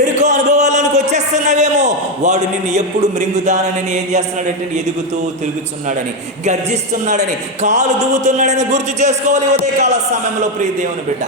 ఎరుకో అనుభవాలకు వచ్చేస్తున్నావేమో, వాడు నిన్ను ఎప్పుడు మృంగుదానని ఏం చేస్తున్నాడంటే ఎదుగుతూ తిరుగుతున్నాడని, గర్జిస్తున్నాడని, కాలు దువ్వుతున్నాడని గుర్తు చేసుకోవాలి ఉదయకాల సమయంలో. ప్రియ దేవుని బిడ్డ,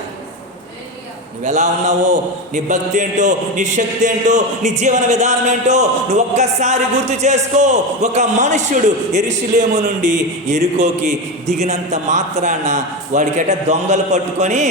నువ్వెలా ఉన్నావో, నీ భక్తి ఏంటో, నీ శక్తి ఏంటో, నీ జీవన విధానం ఏంటో నువ్వు ఒక్కసారి గుర్తు చేసుకో. ఒక మనుష్యుడు యెరూషలేము నుండి యెరికోకి దిగినంత మాత్రాన వాడికట దొంగలు పట్టుకొని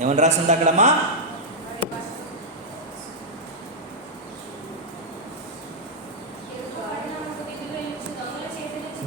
ఏమని రాసింది అక్కడమ్మా?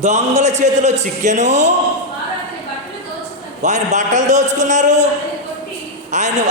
దొంగల చేతిలో చిక్కెను, ఆయన బట్టలు దోచుకున్నారు.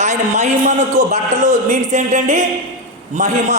ఆయన మహిమనుకు బట్టలు మీన్స్ ఏంటండి? మహిమ.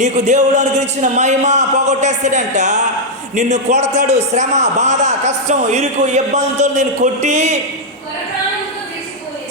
నీకు దేవుడు అనుగ్రహించిన మహిమ పోగొట్టేస్తాడంట. నిన్ను కొడతాడు. శ్రమ, బాధ, కష్టం, ఇరుకు, ఇబ్బందులతో నేను కొట్టి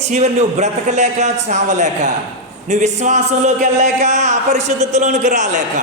చివరి నువ్వు బ్రతకలేక, చావలేక, నువ్వు విశ్వాసంలోకి వెళ్ళలేక, అపరిశుద్ధతలోనికి రాలేక,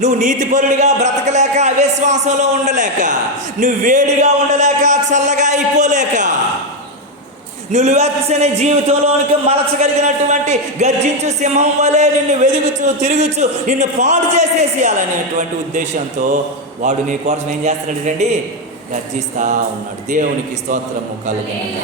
నువ్వు నీతిపరుడిగా బ్రతకలేక, అవిశ్వాసంలో ఉండలేక, నువ్వు వేడిగా ఉండలేక, చల్లగా అయిపోలేక, నిలువెచ్చని జీవితంలోనికి మలచగలిగినటువంటి గర్జించు సింహం వలె నిన్ను వెదుగుచు తిరుగుచు నిన్ను పాడు చేసేసేయాలనేటువంటి ఉద్దేశంతో వాడు నీ కోసం ఏం చేస్తున్నాడండి? గర్జిస్తూ ఉన్నాడు. దేవునికి స్తోత్రము కలుగును.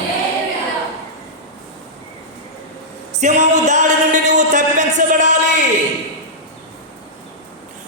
సింహము దాడి నుండి నువ్వు తప్పించబడాలి.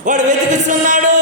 వాడు వెతుకుతున్నాడు.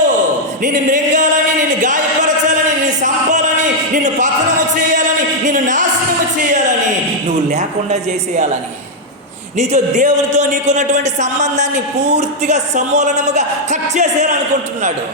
నిన్ను మృంగాలని, నిన్ను గాయపరచాలని, నిన్ను సంపాలని, నిన్ను పతనము చేయాలని, నిన్ను నాశనము చేయాలని, నువ్వు లేకుండా చేసేయాలని, నీతో దేవునితో నీకున్నటువంటి సంబంధాన్ని పూర్తిగా సమూలనముగా కట్ చేసేయాలనుకుంటున్నాడు.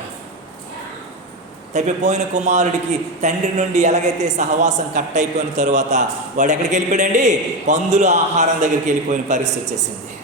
తప్పిపోయిన కుమారుడికి తండ్రి నుండి ఎలాగైతే సహవాసం కట్ అయిపోయిన తరువాత వాడు ఎక్కడికి వెళ్ళిపోయాడండి? పందుల ఆహారం దగ్గరికి వెళ్ళిపోయిన పరిస్థితి వచ్చేసింది.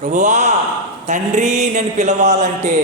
ప్రభువా, తండ్రి నేను పిలవాలంటే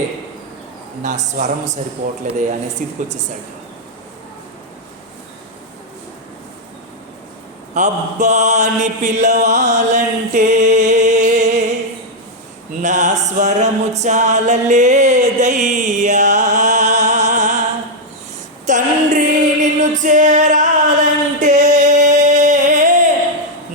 నా స్వరం సరిపోవట్లేదే అనే స్థితికి వచ్చేసాడు. అబ్బాని పిలవాలంటే నా స్వరము చాలలేదయ్యా, తండ్రి నిన్ను చేరాలంటే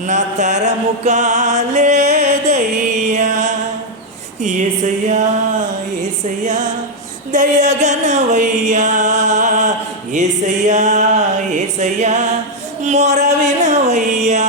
నా తరము కాలేదయ్యా. యేసయ్యా యేసయ్యా దయగనవయ్యా, యేసయ్యా యేసయ్యా మొర వినవయ్యా,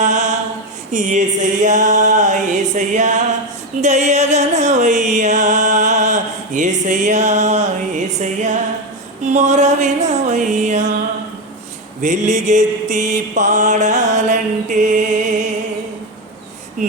యేసయ్యా యేసయ్యా దయగనవయ్యా, యేసయ్యా యేసయ్యా మొర వినవయ్యా. వెలిగెత్తి పాడాలంటే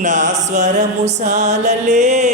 నా స్వరము సాలలేదయ్యా,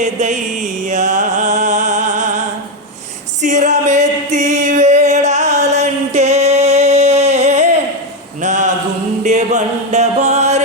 శిరమెత్తి వేడాలంటే నా గుండె బండబారేనయ్యా.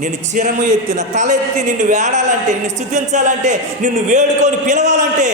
నేను చిరము ఎత్తిన తలెత్తి నిన్ను వేడాలంటే, నిన్ను స్తుతించాలంటే, నిన్ను వేడుకొని పిలవాలంటే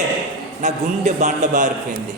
నా గుండె బండబారిపోయింది,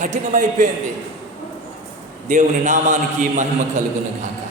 కఠినమైపోయింది. దేవుని నామానికి మహిమ కలుగును గాక.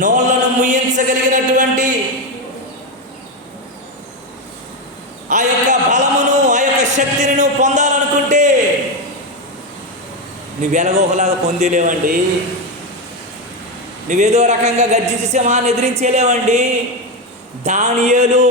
నోళ్లను ముయించగలిగినటువంటి ఆ యొక్క బలమును, ఆ యొక్క శక్తిని నువ్వు పొందాలనుకుంటే నువ్వు ఎలాగోలాగా పొందేలేవండి. నువ్వేదో రకంగా గర్జించి సింహాన్ని ఎదిరించేలేవండి. దానియేలు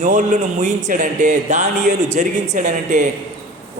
నోళ్ళను ముయించాడంటే, దానియేలు జరిగించాడనంటే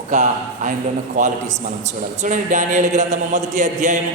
ఒక ఆయనలో ఉన్న క్వాలిటీస్ మనం చూడాలి. చూడండి, దానియేలు గ్రంథము 1వ అధ్యాయము,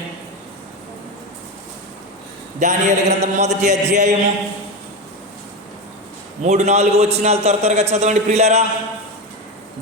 దానియేలు గ్రంథం 1వ అధ్యాయము 3-4 వచనాలు త్వరగా చదవండి ప్రియులారా.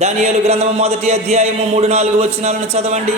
దానియేలు గ్రంథము 1వ అధ్యాయము 3-4 వచనాలను చదవండి.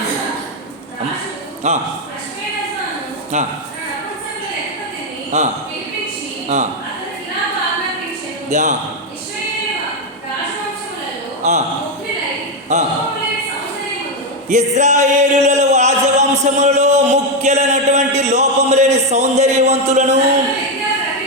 ఇశ్రాయేలులలో రాజవంశములలో ముఖ్యులైనటువంటి లోపము లేని సౌందర్యవంతులను,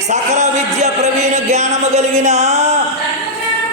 సకల విద్య ప్రవీణ జ్ఞానము కలిగిన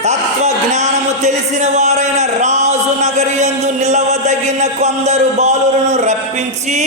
తత్వ జ్ఞానము తెలిసిన వారైన రాజు నగరి యందు నిలవదగిన కొందరు బాలులను రప్పించి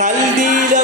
కల్దీల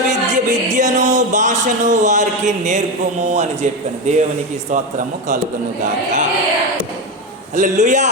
విద్యను భాషను వారికి నేర్పుము అని చెప్పాను. దేవునికి స్తోత్రము కలుగును గాక. హల్లెలూయా.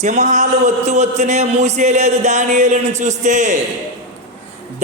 సింహాలు ఒత్తునే మూసేయలేదు దానియేలును చూస్తే.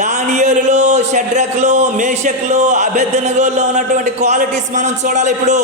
దానియేలులో, షడ్రకులో, మేషకులో, అబేద్నెగోలో ఉన్నటువంటి క్వాలిటీస్ మనం చూడాలి. ఇప్పుడు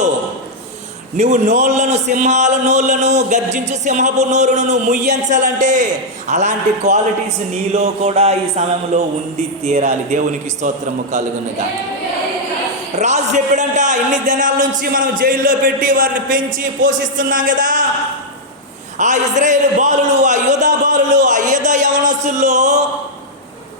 నువ్వు నోళ్లను, సింహాల నోళ్లను, గర్జించు సింహపు నోరును నువ్వు ముయ్యించాలంటే అలాంటి క్వాలిటీస్ నీలో కూడా ఈ సమయంలో ఉండి తీరాలి. దేవునికి స్తోత్రము కలుగునుగా. రాజు చెప్పాడంట, ఇన్ని దినాల నుంచి మనం జైల్లో పెట్టి వారిని పెంచి పోషిస్తున్నాం కదా. ఆ ఇజ్రాయేలు బాలులు, ఆ యోధా బాలులు, ఆ యోధా యవనస్తుల్లో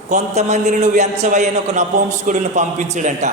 కొంతమందిని నువ్వు ఎంచవయ్యని ఒక నపుంసకుడిని పంపించాడంట.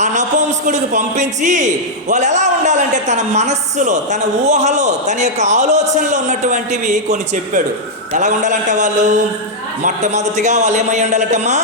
ఆ నపుంసకుడికి పంపించి వాళ్ళు ఎలా ఉండాలంటే తన మనస్సులో, తన ఊహలో, తన యొక్క ఆలోచనలో ఉన్నటువంటివి కొన్ని చెప్పాడు. ఎలా ఉండాలంటే వాళ్ళు మొట్టమొదటిగా వాళ్ళు ఏమై ఉండాలటమ్మా?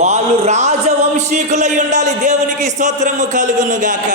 వాళ్ళు రాజవంశీకులై ఉండాలి. దేవునికి స్తోత్రము కలుగునుగాక.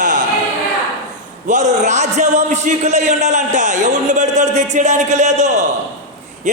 వారు రాజవంశీకులై ఉండాలంట. ఎవరిని పెడతాడు తెచ్చేయడానికి లేదు.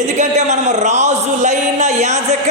ఎందుకంటే మనము రాజులైన యాజక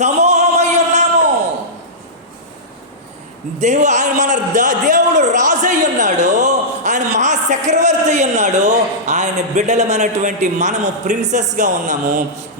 సమూహమై ఉన్నాము. దేవుడు రాజు అయి ఉన్నాడు, ఆయన మహాచక్రవర్తి అయి ఉన్నాడు. ఆయన బిడ్డలమైనటువంటి మనము ప్రిన్సెస్గా ఉన్నాము,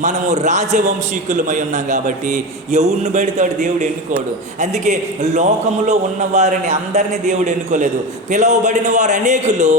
మనము రాజవంశీకులమై ఉన్నాం. కాబట్టి ఎవరిని పెడతాడు దేవుడు ఎన్నుకోడు. అందుకే లోకములో ఉన్నవారిని అందరినీ దేవుడు ఎన్నుకోలేదు. పిలువబడిన వారు అనేకులు,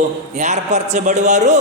ఏర్పరచబడివారు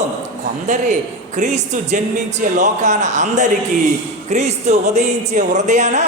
కొందరే. క్రీస్తు జన్మించే లోకాన అందరికీ, క్రీస్తు ఉదయించే హృదయాన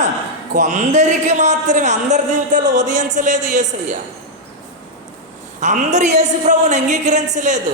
కొందరికి మాత్రమే. అందరి జీవితాల్లో ఉదయించలేదు యేసయ్య. అందరు యేసు ప్రభువుని అంగీకరించలేదు.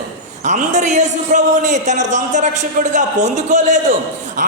అందరు యేసు ప్రభువుని తన సొంత రక్షకుడిగా పొందుకోలేదు.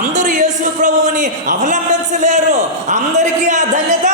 అందరూ యేసు ప్రభువుని అవలంబించలేరు. అందరికీ ఆ ధన్యత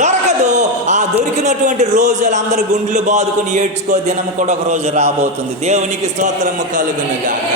దొరకదు. ఆ దొరికినటువంటి రోజులు అందరూ గుండెలు బాదుకుని ఏడ్చుకో దినం కూడా ఒక రోజు రాబోతుంది. దేవునికి స్తోత్రము కలుగునుగాక.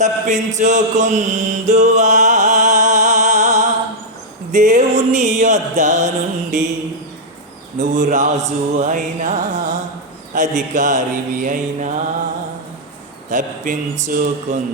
తప్పించుకుందువా దేవుని యొద్ద నుండి, నువ్వు రాజు అయినా అధికారివి అయినా తప్పించుకుందువా.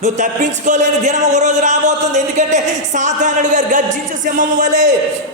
నువ్వు తప్పించుకోలేని దినం ఒక రోజు రాబోతుంది. ఎందుకంటే సాతానుడు గారు గర్జించే సింహం వలె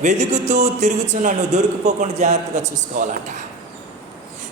వెతుకుతూ తిరుగుతున్నాడు. నువ్వు దొరికిపోకుండా జాగ్రత్తగా చూసుకోవాలంట.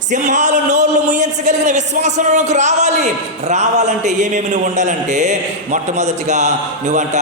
సింహాలు నోళ్ళు ముయ్యించగలిగిన విశ్వాసంలోకి రావాలంటే ఏమేమి నువ్వు ఉండాలంటే, మొట్టమొదటిగా నువ్వంట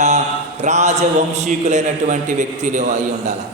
రాజవంశీకులైనటువంటి వ్యక్తులు అయి ఉండాలి.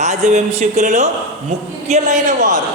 రాజవంశీకులలో ముఖ్యులైన వారు,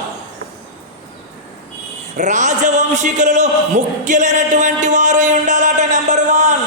రాజవంశీకులలో ముఖ్యులైనటువంటి వారు అయి ఉండాలట. నెంబర్ 1.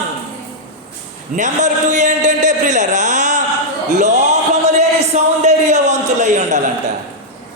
నెంబర్ 2 ఏంటంటే ప్రియులారా, లోపము లేని సౌందర్యవంతులై ఉండాలంట.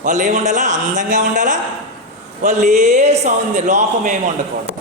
వాళ్ళు ఏముండాలా? అందంగా ఉండాలా. వాళ్ళు లోపం ఏమి ఉండకూడదు.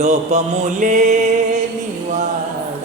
లోపము లేని వాడ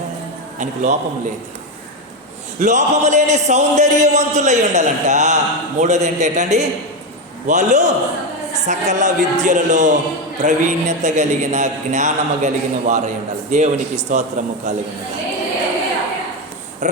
ఆయనకి లోపము లేదు. లోపము లేని సౌందర్యవంతులై ఉండాలంట. 3వది ఏంటండి, వాళ్ళు సకల విద్యలలో ప్రవీణ్యత కలిగిన, జ్ఞానము కలిగిన వారై ఉండాలి. దేవునికి స్తోత్రము కలిగిన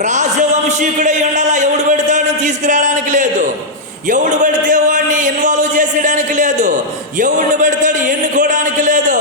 రాజవంశీకుడై ఉండాలా. ఎవడు పెడతాడని తీసుకురావడానికి లేదు. ఎవడు పెడితే వాడిని ఇన్వాల్వ్ చేసేయడానికి లేదు. ఎవడిని పెడతాడు ఎన్నుకోవడానికి లేదు.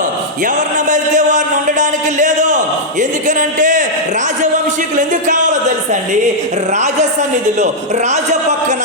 ఎవరిని పెడితే వారిని ఉండడానికి లేదు. ఎందుకనంటే రాజవంశీకులు ఎందుకు కావాలో తెలుసా అండి? రాజ సన్నిధిలో, రాజ పక్కన,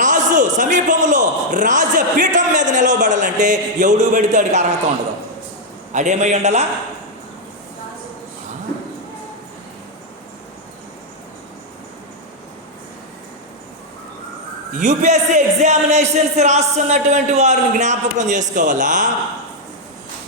రాజు సమీపంలో, రాజపీఠం మీద నిలవబడాలంటే ఎవడు పెడితే వాడికి అర్హత ఉండదు. అడేమై ఉండాలా? యూపీఎస్సీ ఎగ్జామినేషన్స్ రాస్తున్నటువంటి వారిని జ్ఞాపకం చేసుకోవాలా.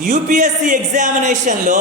యూపీఎస్సీ ఎగ్జామినేషన్లో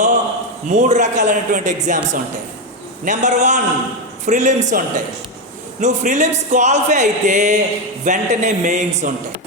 3 రకాలైనటువంటి ఎగ్జామ్స్ ఉంటాయి. నెంబర్ 1 ప్రిలిమ్స్ ఉంటాయి. నువ్వు ప్రిలిమ్స్ క్వాలిఫై అయితే వెంటనే మెయిన్స్ ఉంటాయి.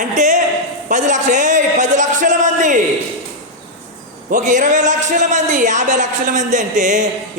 అంటే 10 లక్షల మంది, ఒక 20 లక్షల మంది, 50 లక్షల మంది అంటే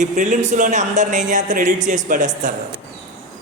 ఈ ప్రిలిమ్స్లోనే అందరిని ఏం చేస్తారు, ఎడిట్ చేసి పడేస్తారు.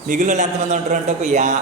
మిగిలిన ఎంతమంది ఉంటారు అంటే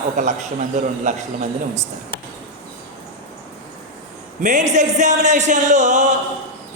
1 లక్ష మంది, 2 లక్షల మందిని ఉంచుతారు. మెయిన్స్ ఎగ్జామినేషన్లో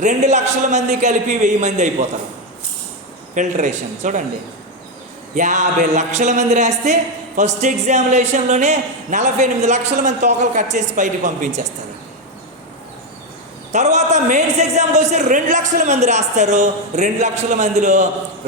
2 లక్షల మంది కలిపి 1000 మంది అయిపోతారు. ఫిల్టరేషన్ చూడండి, 50 లక్షల మంది రాస్తే ఫస్ట్ ఎగ్జామినేషన్లోనే 48 లక్షల మంది తోకలు కట్ చేసి బయటికి పంపించేస్తారు. తర్వాత మెయిన్స్ ఎగ్జామ్కి వచ్చి 2 లక్షల మంది రాస్తారు. 2 లక్షల మందిలో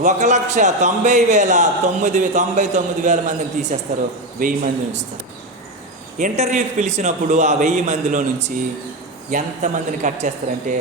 1,90,099 మందిని తీసేస్తారు, 1000 మందిని ఉంచుతారు. ఇంటర్వ్యూకి పిలిచినప్పుడు ఆ 1000 మందిలో నుంచి ఎంతమందిని కట్ చేస్తారంటే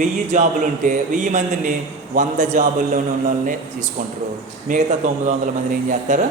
1000 జాబులు ఉంటే 1000 మందిని 100 జాబుల్లోనే తీసుకుంటారు. మిగతా 900 మందిని ఏం చేస్తారు,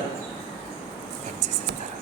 కట్ చేసేస్తారు.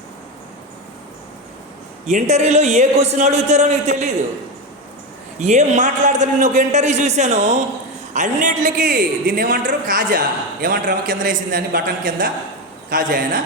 ఇంటర్వ్యూలో ఏ క్వశ్చన్ అడుగుతారో నీకు తెలీదు, ఏం మాట్లాడతారు. నేను ఒక ఇంటర్వ్యూ చూశాను, అన్నిటికీ దీన్ని ఏమంటారు, కాజా ఏమంటారు, కింద వేసింది అని బటన్ కింద కాజా అయినా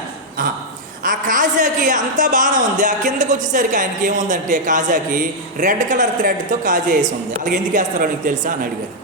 ఆ కాజాకి అంతా బాగానే ఉంది. ఆ కిందకు వచ్చేసరికి ఆయనకి ఏముందంటే కాజాకి రెడ్ కలర్ థ్రెడ్తో కాజా వేసి ఉంది. అలాగే ఎందుకు వేస్తారో నీకు తెలుసా అని అడిగారు.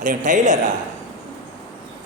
అదేం టైలరా,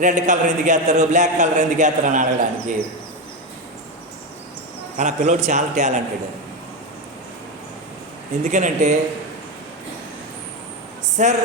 రెడ్ కలర్ ఎందుకు వేస్తారు, బ్లాక్ కలర్ ఎందుకు వేస్తారు అని అడగడానికి. కానీ ఆ పిల్లోడు చాలా టాలెంటెడ్. ఎందుకనంటే సార్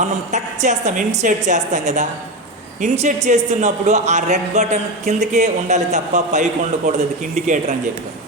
మనం టచ్ చేస్తాం, ఇన్సర్ట్ చేస్తాం కదా, ఇన్సర్ట్ చేస్తున్నప్పుడు ఆ రెడ్ బటన్ కిందకే ఉండాలి తప్ప పైకి ఉండకూడదు, అది ఇండికేటర్ అని చెప్పాను.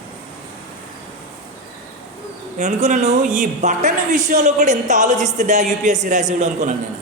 నేను అనుకున్నాను ఈ బటన్ విషయంలో కూడా ఎంత ఆలోచిస్తుందా యూపీఎస్సీ రాసేవాడు అనుకున్నాను నేను.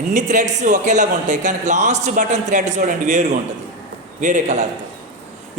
అన్ని థ్రెడ్స్ ఒకేలాగా ఉంటాయి, కానీ లాస్ట్ బటన్ థ్రెడ్ చూడండి వేరుగా ఉంటుంది, వేరే కలర్తో.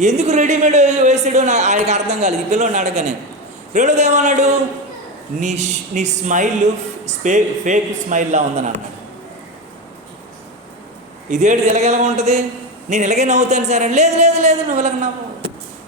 ఎందుకు రెడీమేడ్ వేసాడు ఆయనకు అర్థం కాలేదు. ఈ పిల్లల్ని అడగనే రెండోది ఏమన్నాడు, నీ స్మైల్ ఫేక్ స్మైల్లా ఉందని అన్నాడు. ఇదేంటి ఇలాగెలా ఉంటుంది, నేను ఇలాగే నవ్వుతాను సార్ అని. లేదు లేదు లేదు, నువ్వు ఇలాగ నవ్వు,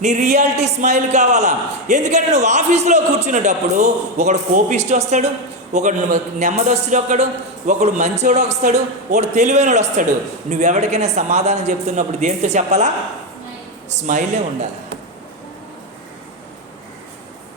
నీ రియాలిటీ స్మైల్ కావాలా. ఎందుకంటే నువ్వు ఆఫీస్లో కూర్చునేటప్పుడు ఒకడు కోపిస్ట్ వస్తాడు, ఒకడు నెమ్మదస్తుడు ఒకడు మంచోడు వస్తాడు, ఒకడు తెలివైనడు వస్తాడు. నువ్వెవరికైనా సమాధానం చెప్తున్నప్పుడు దేంతో చెప్పాలా, స్మైలే ఉండాలి.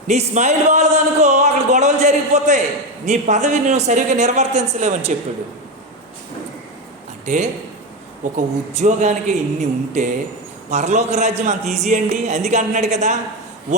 నీ స్మైల్ బాగోదనుకో అక్కడ గొడవలు జరిగిపోతాయి, నీ పదవిని నువ్వు సరిగ్గా నిర్వర్తించలేవని చెప్పాడు. అంటే ఒక ఉద్యోగానికి ఇన్ని ఉంటే పరలోక రాజ్యం అంత ఈజీ అండి. అందుకే అంటున్నాడు కదా,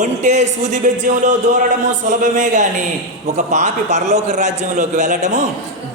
ఒంటే సూది బెజ్యంలో దూరడము సులభమే కానీ ఒక పాపి పరలోక రాజ్యంలోకి వెళ్ళడము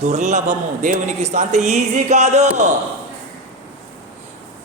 దుర్లభము. దేవునికి అంత ఈజీ కాదు.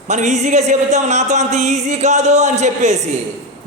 మనం ఈజీగా చెబుతాం నాతో అంత ఈజీ కాదు అని చెప్పేసి,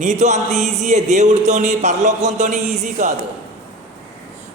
నీతో అంత ఈజీయే, దేవుడితోని పరలోకంతోని ఈజీ కాదు.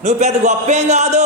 నువ్వు పెద్ద గొప్పేం కాదు,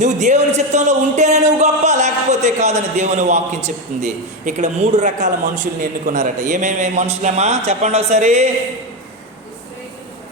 నువ్వు దేవుని చిత్తంలో ఉంటేనే నువ్వు గొప్ప, లేకపోతే కాదని దేవుని వాక్యం చెప్తుంది. ఇక్కడ 3 రకాల మనుషుల్ని ఎన్నుకున్నారట. ఏమేమి మనుషులమ్మా చెప్పండి ఒకసారి.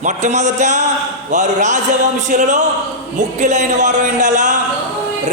మొట్టమొదట వారు రాజవంశులలో ముఖ్యులైన వారు ఉండాలా.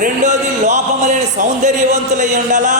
రెండోది లోపము లేని సౌందర్యవంతులై ఉండాలా.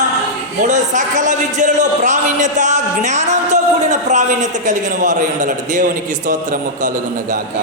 మూడోది సకల విద్యలలో ప్రావీణ్యత, జ్ఞానంతో కూడిన ప్రావీణ్యత కలిగిన వారు ఉండాలట. దేవునికి స్తోత్రము కలుగునుగాక.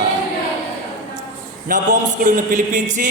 నపుంసకుడిని పిలిపించి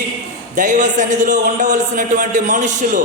దైవ సన్నిధిలో ఉండవలసినటువంటి మనుషులు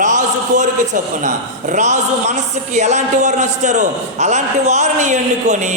రాజు కోరిక చొప్పున, రాజు మనస్సుకి ఎలాంటి వారు నచ్చుతారో అలాంటి వారిని ఎన్నుకొని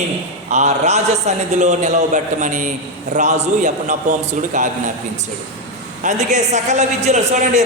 ఆ రాజ సన్నిధిలో నిలవబెట్టమని రాజు నపుంసకుడికి ఆజ్ఞాపించాడు. అందుకే సకల విద్యలో చూడండి,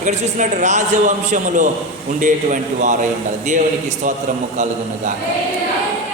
ఇక్కడ చూసినట్టు రాజవంశములో ఉండేటువంటి వారై ఉండాలి. దేవునికి స్తోత్రము కలుగునుగాక.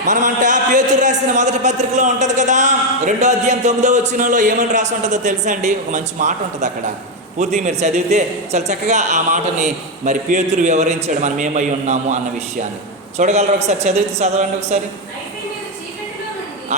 మనమంట పేతురు రాసిన మొదటి పత్రికలో ఉంటుంది కదా, 2వ అధ్యాయం 9వ వచనంలో ఏమని రాసి ఉంటుందో తెలుసా అండి. ఒక మంచి మాట ఉంటుంది అక్కడ, పూర్తిగా మీరు చదివితే చాలా చక్కగా ఆ మాటని మరి పేతురు వివరించాడు, మనం ఏమై ఉన్నాము అన్న విషయాన్ని. చూడగలరు ఒకసారి, చదవండి ఒకసారి.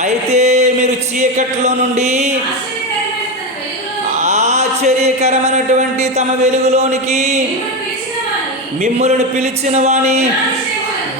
అయితే మీరు చీకట్లో నుండి ఆశ్చర్యకరమైనటువంటి తమ వెలుగులోనికి మిమ్ములను పిలిచిన వాని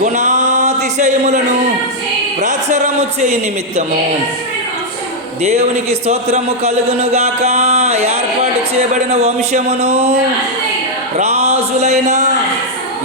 గుణాతిశయములను ప్రచారము చేయ నిమిత్తము దేవునికి స్తోత్రము కలుగునుగాక. ఏర్పాటు చేయబడిన వంశమును, రాజులైన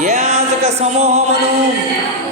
యాజక సమూహమును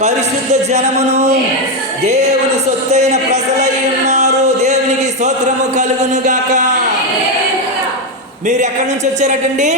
పరిశుద్ధ జనమును దేవుని సొత్తైన ప్రజలై ఉన్నారు. దేవునికి స్తోత్రము కలుగును గాక. మీరు ఎక్కడి నుంచి వచ్చారటండి?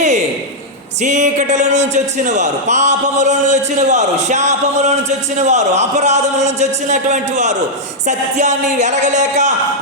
చీకటిల నుంచి వచ్చిన వారు, పాపముల నుంచి వచ్చిన వారు, శాపముల నుంచి వచ్చిన వారు, అపరాధముల నుంచి వచ్చినటువంటి వారు, సత్యాన్ని వెలగలేక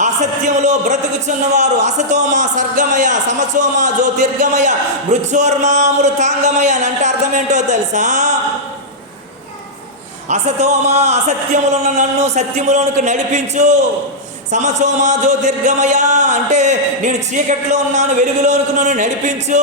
అసత్యములో బ్రతుకుచున్నవారు. అసతోమ సర్గమయ, సమసోమ జ్యోతిర్గమయ, మృత్యోర్మామృతాంగమయ అని అంటే అర్థం ఏంటో తెలుసా? అసతోమ అసత్యములను నన్ను సత్యములోనికి నడిపించు. సమసోమ జ్యోతిర్గమయ అంటే నేను చీకట్లో ఉన్నాను, వెలుగులోనికి నన్ను నడిపించు.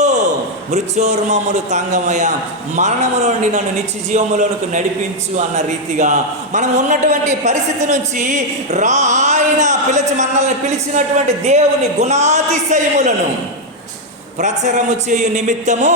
మృత్యోర్మమృతాంగమయ మరణములో నుండి నన్ను నిత్య జీవములోనికి నడిపించు అన్న రీతిగా మనం ఉన్నటువంటి పరిస్థితి నుంచి ఆయన మనల్ని పిలిచినటువంటి దేవుని గుణాతిశయములను ప్రచారము చేయు నిమిత్తము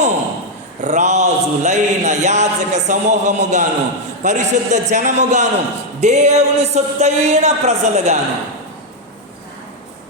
రాజులైన యాజక సమూహముగాను, పరిశుద్ధ జనముగాను, దేవుని సొత్తైన ప్రజలుగాను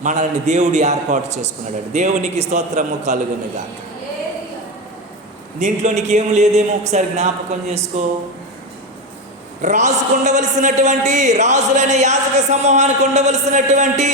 మనల్ని దేవుడు ఏర్పాటు చేసుకున్నాడు. దేవునికి స్తోత్రము కలుగును గాక. దీంట్లో నీకేం లేదేమో ఒకసారి జ్ఞాపకం చేసుకో. రాజుకు ఉండవలసినటువంటి, రాజులైన యాజక సమూహానికి ఉండవలసినటువంటి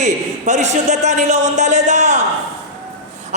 పరిశుద్ధత నీలో ఉందా లేదా?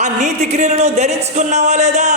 ఆ నీతి క్రియలను ధరించుకున్నావా లేదా?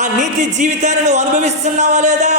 ఆ నీతి జీవితాన్ని నువ్వు అనుభవిస్తున్నావా లేదా?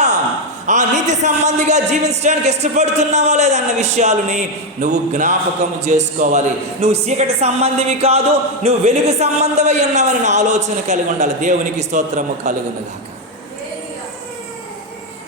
ఆ నీతి సంబంధిగా జీవించడానికి ఇష్టపడుతున్నావా లేదా అన్న విషయాలని నువ్వు జ్ఞాపకం చేసుకోవాలి. నువ్వు చీకటి సంబంధివి కాదు, నువ్వు వెలుగు సంబంధమై ఉన్నావని ఆలోచన కలిగి ఉండాలి. దేవునికి స్తోత్రము కలుగును గాక.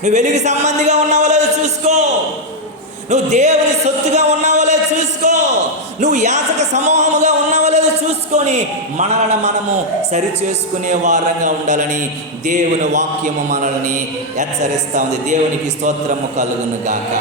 నువ్వు వెలుగు సంబంధిగా ఉన్నావో లేదో చూసుకో. నువ్వు దేవుని సొత్తుగా ఉన్నావో లేదో చూసుకో. నువ్వు యాజక సమూహముగా ఉన్నావో లేదో చూసుకొని మనల్ని మనము సరి చేసుకునే వారంగా ఉండాలని దేవుని వాక్యము మనల్ని హెచ్చరిస్తూ ఉంది. దేవునికి స్తోత్రము కలుగును గాక.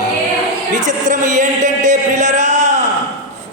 విచిత్రము ఏంటంటే ప్రియులారా,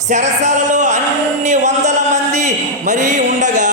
చెరసాలలో అన్ని వందల మంది మరీ ఉండగా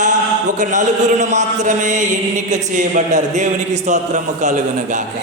ఒక నలుగురును మాత్రమే ఎన్నిక చేయబడ్డారు. దేవునికి స్తోత్రము కలుగును గాక.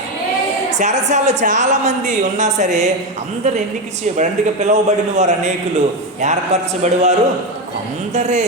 చెరసాలలో చాలామంది ఉన్నా సరే అందరు ఎన్నిక చేయబడి, అందుకే పిలువబడిన వారు అనేకులు, ఏర్పరచబడి వారు కొందరే.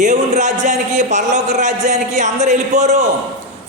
దేవుని రాజ్యానికి, పరలోక రాజ్యానికి అందరు వెళ్ళిపోరు.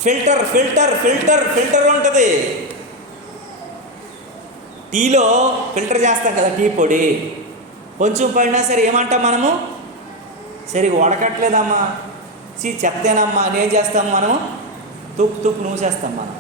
ఫిల్టర్ ఫిల్టర్ ఫిల్టర్ ఫిల్టర్ ఉంటుంది. టీలో ఫిల్టర్ చేస్తాం కదా, టీ పొడి కొంచెం పడినా సరే ఏమంటాం మనము? సరిగా వడకట్లేదమ్మా, చెప్తేనమ్మా అని ఏం చేస్తాము మనము? తుప్పు తుప్పు నువ్వు చేస్తాం మనం.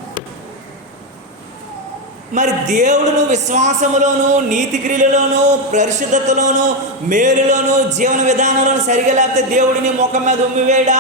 మరి దేవుడును విశ్వాసములోను, నీతి క్రియలలోను, పరిశుద్ధతలోను, మేలులోను, జీవన విధానంలోను సరిగా లేకపోతే దేవుడిని ముఖం మీద ఉమ్మివేయడా?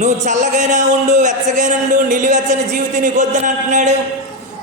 నువ్వు చల్లగైనా ఉండు, వెచ్చగైనా ఉండు, నిలువెచ్చని జీవితం నీకు వద్దని అంటున్నాడు.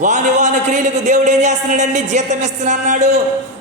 వాని క్రియలకు దేవుడు ఏం చేస్తున్నాడండి? జీతం ఇస్తున్నాడు.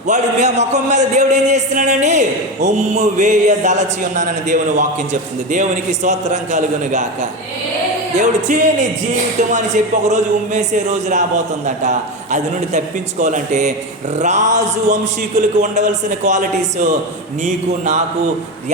వాడు ముఖం మీద దేవుడు ఏం చేస్తున్నాడండి? ఉమ్ము వేయ దలచి ఉన్నానని దేవుని వాక్యం చెప్తుంది. దేవునికి స్తోత్రం కలుగును గాక. దేవుడు నీ జీవితం అని చెప్పి ఒకరోజు ఉమ్మేసే రోజు రాబోతుందట. అది నుండి తప్పించుకోవాలంటే రాజు వంశీకులకు ఉండవలసిన క్వాలిటీస్ నీకు నాకు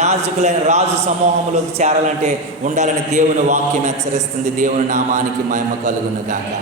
యాజకులైన రాజు సమూహంలోకి చేరాలంటే ఉండాలని దేవుని వాక్యం హెచ్చరిస్తుంది. దేవుని నామానికి మహిమ కలుగును గాక.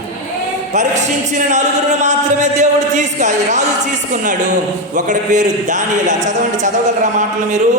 పరీక్షించిన నలుగురిని మాత్రమే దేవుడు రాజు తీసుకున్నాడు. ఒకడి పేరు దానియేలు. చదవగలరా మాటలు మీరు?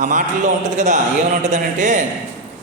ఆ మాటల్లో ఉంటుంది కదా, ఏమని ఉంటుందని అంటే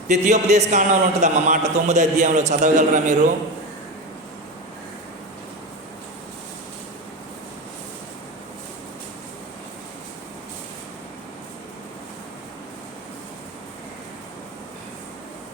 ద్వితీయోపదేశ కాండంలో ఉంటుంది అమ్మ మాట, 9వ అధ్యాయంలో చదవగలరా మీరు?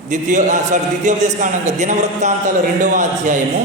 ద్వితీయోపదేశ కాండం దినవృత్తాంతాలు 2వ అధ్యాయము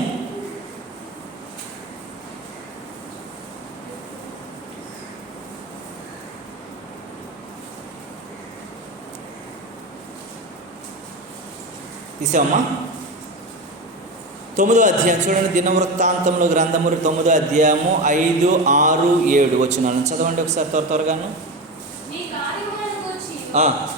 9వ అధ్యాయం చూడండి. దినవృత్తాంతముల గ్రంథము 9వ అధ్యాయము 5, 6, 7 వచనాలను చదవండి ఒకసారి త్వరగాను.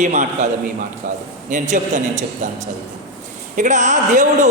ఈ మాట కాదు, మీ మాట కాదు, నేను చెప్తాను చదువు. ఇక్కడ దేవుడు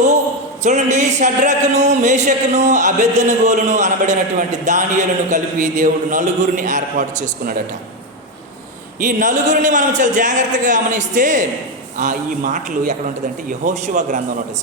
చూడండి, షడ్రకును, మేషకును, అబేద్నెగోలను అనబడినటువంటి దానియేలును కలిపి దేవుడు నలుగురిని ఏర్పాటు చేసుకున్నాడట. ఈ నలుగురిని మనం చాలా జాగ్రత్తగా గమనిస్తే ఈ మాటలు ఎక్కడ ఉంటుందంటే యెహోషువ గ్రంథంలో ఉంటుంది.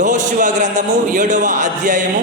యెహోషువ గ్రంథము 7వ అధ్యాయము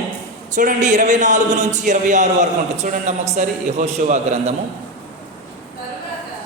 చూడండి 24 నుంచి 26 వరకు ఉంటుంది. చూడండి అమ్మ ఒకసారి యెహోషువ గ్రంథము.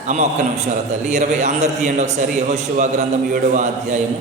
అమ్మ ఒక్క నిమిషం తల్లి. 20 అందరు తీయండి ఒకసారి. యెహోషువ గ్రంథం 7వ అధ్యాయము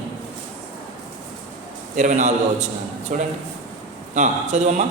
24వ వచనం చూడండి. చదువమ్మా.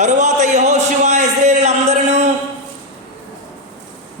తరువాత యెహోషువ ఇశ్రాయేలీయులందరూ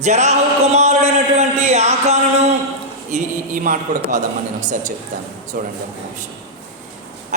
జరాహు కుమారుడైనటువంటి ఆకానును, ఈ మాట కూడా కాదమ్మా, నేను ఒకసారి చెప్తాను చూడండి ఒక నిమిషం.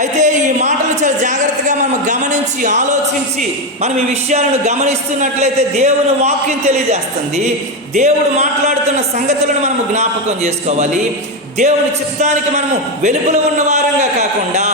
అయితే ఈ మాటలు చాలా జాగ్రత్తగా మనం గమనించి ఆలోచించి మనం ఈ విషయాలను గమనిస్తున్నట్లయితే దేవుని వాక్యం తెలియజేస్తుంది. దేవుడు మాట్లాడుతున్న సంగతులను మనము జ్ఞాపకం చేసుకోవాలి. దేవుని చిత్తానికి మనము వెలుపల ఉన్న వారంగా కాకుండా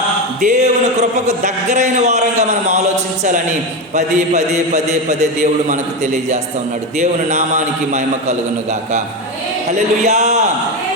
దేవుని కృపకు దగ్గరైన వారంగా మనం ఆలోచించాలని పదే పదే పదే పదే దేవుడు మనకు తెలియజేస్తూ ఉన్నాడు. దేవుని నామానికి మహిమ కలుగును గాక. హల్లెలూయా,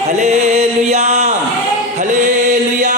హల్లెలూయా, హల్లెలూయా.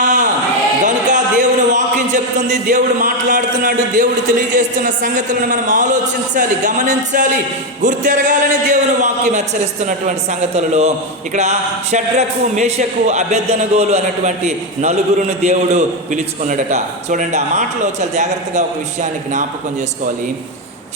కనుక దేవుని వాక్యం చెప్తుంది, దేవుడు మాట్లాడుతున్నాడు, దేవుడు తెలియజేస్తున్న సంగతులను మనం ఆలోచించాలి, గమనించాలి, గుర్తెరగాలని దేవుని వాక్యం హెచ్చరిస్తున్నటువంటి సంగతులలో ఇక్కడ షడ్రకు, మేషకు, అబేద్నెగోలు అన్నటువంటి నలుగురును దేవుడు పిలుచుకున్నాడట. చూడండి, ఆ మాటలో చాలా జాగ్రత్తగా ఒక విషయాన్ని జ్ఞాపకం చేసుకోవాలి.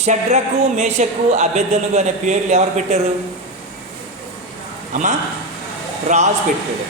షడ్రకు, మేషకు, అబేద్నెగో అనే పేర్లు ఎవరు పెట్టారు అమ్మా? రాజు పెట్టాడు.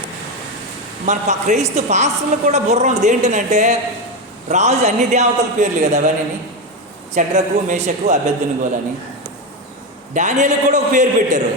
మన క్రైస్తు పాస్టర్లు కూడా బుర్ర ఉండదు. ఏంటంటే రాజు అన్ని దేవతల పేర్లు కదా అవన్నీ. షడ్రకు, మేషకు, అబేద్నెగోలు అని. దానియేలు కూడా ఒక పేరు పెట్టారు.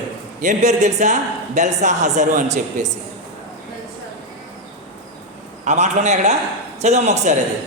ఏం పేరు తెలుసా? బెల్షాజరు అని చెప్పేసి. ఆ మాటలోనే అక్కడ చదవమ్మ ఒకసారి. అది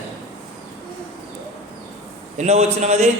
ఎన్నో వచ్చినాం అది?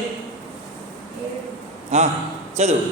చదువు.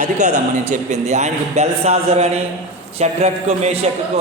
అది కాదమ్మా నేను చెప్పింది. ఆయనకి బెల్షాజరు అని, షడ్రకు, మేషకు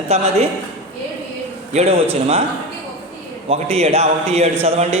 ఎంతమంది? 7వ వచనమా? 1:7. 1:7 చదవండి.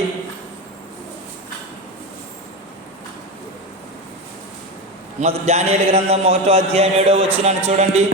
మొదటి దానియేలు గ్రంథం 1వ అధ్యాయం 7వ వచనాన్ని చూడండి.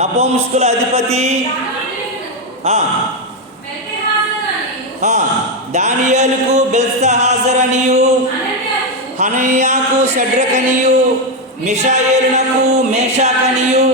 నపుంసకుల అధిపతి దానియేలుకు బెల్షాజరు అనియు, హనన్యాకు షడ్రకనియు, మిషాయేలునకు మేషాకనియు,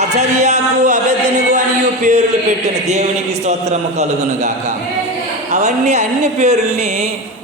అజర్యాకు అబేద్నెగో అనియు పేర్లు పెట్టిన దేవునికి స్తోత్రము కలుగును గాక. అవన్నీ అన్ని పేర్లని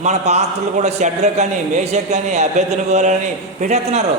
మన పాత్రలు కూడా షడ్రకని, మేషకని, అబేద్నెగోలని పెట్టేస్తున్నారు.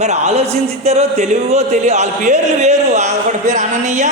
మరి ఆలోచించుతారో తెలివిగో వాళ్ళ పేర్లు వేరు. ఒకటి పేరు అననీయ,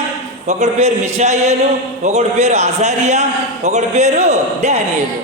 ఒకటి పేరు మిషాయేలు, ఒకటి పేరు అజర్యా, ఒకటి పేరు దానియేలు.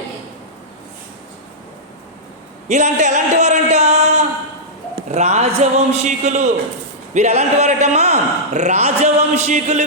ఇలాంటి ఎలాంటి వారంట? రాజవంశీకులు. వీరు ఎలాంటి వారటమ్మా? రాజవంశీకులు.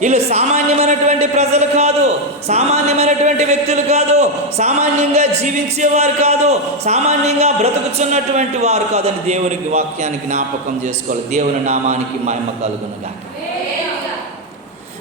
వీళ్ళు సామాన్యమైనటువంటి ప్రజలు కాదు, సామాన్యమైనటువంటి వ్యక్తులు కాదు, సామాన్యంగా జీవించేవారు కాదు, సామాన్యంగా బ్రతుకుతున్నటువంటి వారు కాదని దేవునికి వాక్యానికి జ్ఞాపకం చేసుకోవాలి. దేవుని నామానికి మహిమ కలుగును గాక.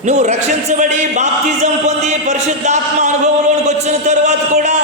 నువ్వు రక్షించబడి బాప్తిజం పొంది పరిశుద్ధాత్మ అనుభవంలోనికి వచ్చిన తరువాత కూడా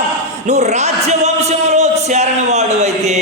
నువ్వు రాజ్యవంశంలో చేరని వాడు అయితే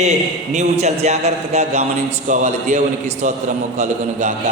నీవు చాలా జాగ్రత్తగా గమనించుకోవాలి. దేవునికి స్తోత్రము కలుగును గాక.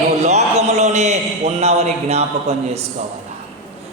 నువ్వు లోకంలోనే ఉన్నావని జ్ఞాపకం చేసుకోవాలి.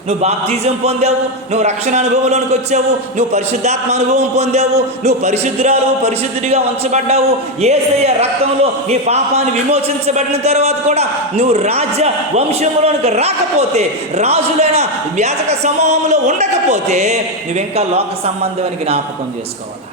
నువ్వు బాప్తిజం పొందావు, నువ్వు రక్షణ అనుభవంలోనికి వచ్చావు, నువ్వు పరిశుద్ధాత్మ అనుభవం పొందావు, నువ్వు పరిశుద్ధురాలు, పరిశుద్ధుడిగా ఉంచబడ్డావు. యేసయ్య రక్తంలో నీ పాపాన్ని విమోచించబడిన తర్వాత కూడా నువ్వు రాజ్య వంశంలోనికి రాకపోతే, రాజులైన యాజక సమూహంలో ఉండకపోతే నువ్వింకా లోక సంబంధమని జ్ఞాపకం చేసుకోవాలి.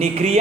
నీ క్రియ,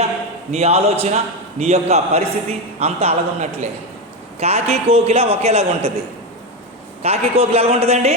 నీ ఆలోచన, నీ యొక్క పరిస్థితి అంతా అలాగున్నట్లే. కాకి కోకిల ఒకేలాగా ఉంటుంది. కాకి కోకిల ఎలాగ ఉంటుందండి?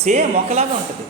సేమ్ ఒకలాగా ఉంటుంది,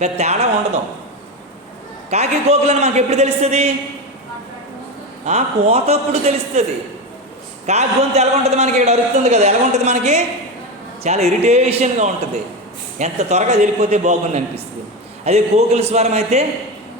పెద్ద తేడా ఉండదు. కాకి కోకిలని మనకి ఎప్పుడు తెలుస్తుంది? కోతప్పుడు తెలుస్తుంది. కాకి గొంతు ఎలా ఉంటుంది? మనకి ఇక్కడ అరుస్తుంది కదా, ఎలా ఉంటుంది? మనకి చాలా ఇరిటేషన్గా ఉంటుంది. ఎంత త్వరగా వెళ్ళిపోతే బాగుంది అనిపిస్తుంది. అదే కోకిల స్వరం అయితే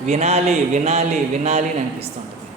వినాలి వినాలి వినాలి అని అనిపిస్తుంటుంది.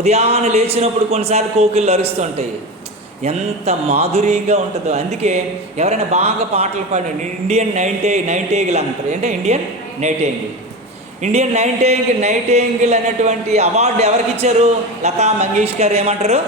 ఉదయాన్నే లేచినప్పుడు కొన్నిసార్లు కోకిళ్ళు అరుస్తుంటాయి. ఎంత మాధుర్యంగా ఉంటుందో. అందుకే ఎవరైనా బాగా పాటలు పాడి ఇండియన్ నైటింగేల్ అంటారు. అంటే ఇండియన్ నైటింగేల్ అనేటువంటి అవార్డు ఎవరికి ఇచ్చారు? లతా మంగేష్కర్ ఏమంటారు?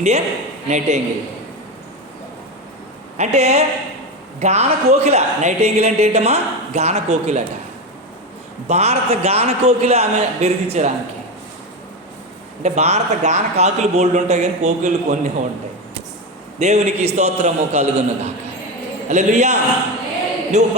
ఇండియన్ నైటింగేల్ అంటే గాన కోకిల. నైటింగేల్ అంటే ఏంటమ్మా? గాన కోకిలట. భారత గాన కోకిల ఆమె బిరుదించారు ఆమెకి. అంటే భారత గాన కాకులు బోల్డ్ ఉంటాయి కానీ కోకిళ్ళు కొన్ని ఉంటాయి. దేవునికి స్తోత్రము కలుగును గాక. హల్లెలూయా. నువ్వు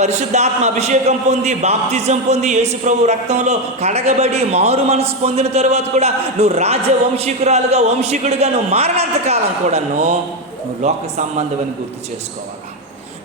పరిశుద్ధాత్మ అభిషేకం పొంది, బాప్తిజం పొంది, యేసుప్రభు రక్తంలో కడగబడి, మారు మనసు పొందిన తరువాత కూడా నువ్వు వంశీకుడిగా నువ్వు మారినంత కాలం కూడా నువ్వు లోక సంబంధమని గుర్తు చేసుకోవాలి.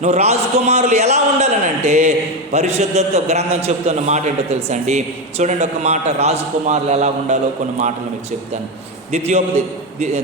నువ్వు రాజకుమారులు ఎలా ఉండాలనంటే, పరిశుద్ధత గ్రంథం చెప్తున్న మాట ఏంటో తెలుసా అండి? చూడండి, ఒక మాట రాజకుమారులు ఎలా ఉండాలో కొన్ని మాటలు మీకు చెప్తాను.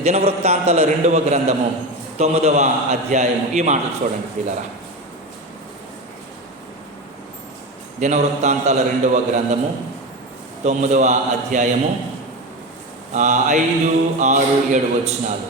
దినవృత్తాంతాల 2వ గ్రంథము 9వ అధ్యాయము. ఈ మాటలు చూడండి పిల్లరా. దినవృత్తాంతాల 2వ గ్రంథము 9వ అధ్యాయము 5, 6, 7 వచనాలు.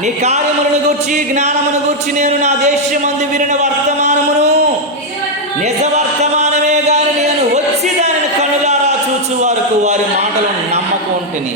నీ కార్యములను గూర్చి జ్ఞానమును గూర్చి నేను నా దేశమందు వినిన వర్తమానమును నిజ వర్తమానమే గాని నేను వచ్చి దానిని కనులారా చూచు వరకు వారి మాటలను నమ్మకుంటుని.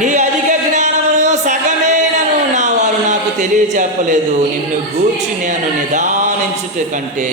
నీ అధిక జ్ఞానమును సగమేనను నా వారు నాకు తెలియచెప్పలేదు. నిన్ను గూర్చి నేను నిదానించుట కంటే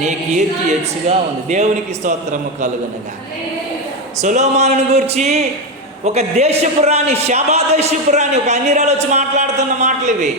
నీ కీర్తి హెచ్చుగా ఉంది. దేవునికి స్తోత్రము కలుగునుగా. సొలొమోనును గూర్చి ఒక దేశపు రాణి, షాబా దేశపు రాణి, ఒక అన్యరాలు వచ్చి మాట్లాడుతున్న మాటలు ఇవి.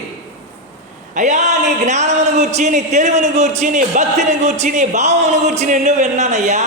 అయ్యా, నీ జ్ఞానమును గూర్చి, నీ తెలివిని గూర్చి, నీ భక్తిని గూర్చి, నీ భావమును గూర్చి నేను విన్నానయ్యా.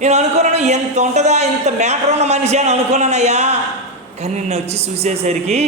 నేను అనుకున్నాను ఎంత ఉంటుందా, ఇంత మ్యాటర్ ఉన్న మనిషి అని అనుకున్నానయ్యా. కానీ నిన్ను వచ్చి చూసేసరికి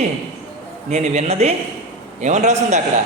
నేను విన్నది ఏమని రాసింది అక్కడ?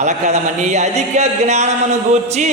అలా కదమ్మా, నీ అధిక జ్ఞానమును గూర్చి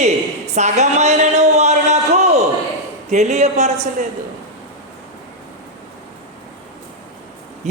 సగమైనను వారు నాకు తెలియపరచలేదు.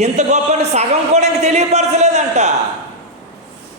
ఇంత గొప్ప సగం కూడా ఇంక తెలియపరచలేదంట.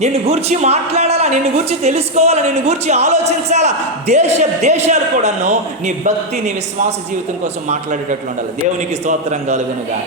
నిన్ను గూర్చి మాట్లాడాలా, నిన్ను గూర్చి తెలుసుకోవాలా, నిన్ను గూర్చి ఆలోచించాలా. దేశాలు కూడాను నీ భక్తి, నీ విశ్వాస జీవితం కోసం మాట్లాడేటట్లు ఉండాలి. దేవునికి స్తోత్రం కలుగునుగా.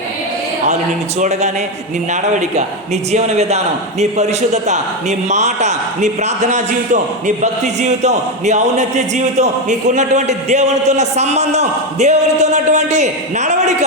వాళ్ళు నిన్ను చూడగానే నీ నడవడిక, నీ జీవన విధానం, నీ పరిశుద్ధత, నీ మాట, నీ ప్రార్థనా జీవితం, నీ భక్తి జీవితం, నీ ఔన్నత్య జీవితం, నీకున్నటువంటి దేవునితో ఉన్న సంబంధం, దేవునితో ఉన్నటువంటి నడవడిక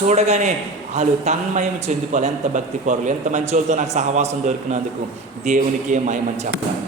చూడగానే వాళ్ళు తన్మయం చెందిపోవాలి. ఎంత భక్తి పరులు, ఎంత మంచి వాళ్ళతో నాకు సహవాసం దొరికినందుకు దేవునికి మహిమని చెప్పాలి.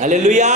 హల్లెలూయా.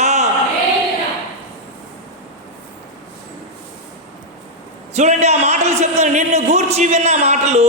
చూడండి, ఆ మాటలు చెప్తాను. నిన్ను గూర్చి విన్న మాటలు,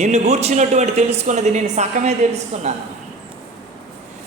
నిన్ను గూర్చినటువంటి తెలుసుకున్నది నేను సగమే తెలుసుకున్నాను.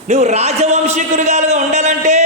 నువ్వు రాజవంశీకులుగా ఉండాలంటే,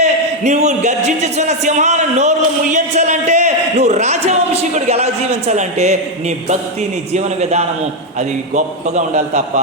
నువ్వు గర్జించుచున్న సింహాలను నోరులో ముయ్యించాలంటే, నువ్వు రాజవంశీకుడికి ఎలా జీవించాలంటే నీ భక్తి, నీ జీవన విధానము అది గొప్పగా ఉండాలి తప్ప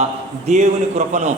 దేవుని కృపను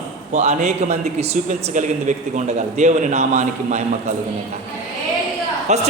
అనేక మందికి చూపించగలిగిన వ్యక్తిగా ఉండగలరు. దేవుని నామానికి మహిమ కలుగునే కాక. ఫస్ట్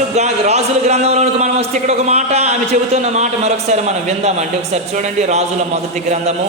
రాజుల గ్రంథంలోనికి మనం వస్తే ఇక్కడ ఒక మాట ఆమె చెబుతున్న మాట మరొకసారి మనం విందామంటే, ఒకసారి చూడండి. రాజుల మొదటి గ్రంథము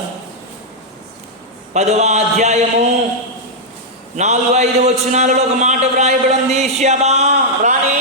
10వ అధ్యాయము 4-5 వచనాలలో ఒక మాట వ్రాయబడింది. షాబా రాణి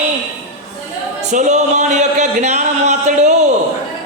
సొలొమోను యొక్క జ్ఞానము, అతడు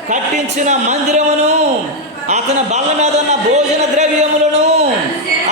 కట్టించిన మందిరమును, అతని బల్ల మీద ఉన్న భోజన ద్రవ్యములను,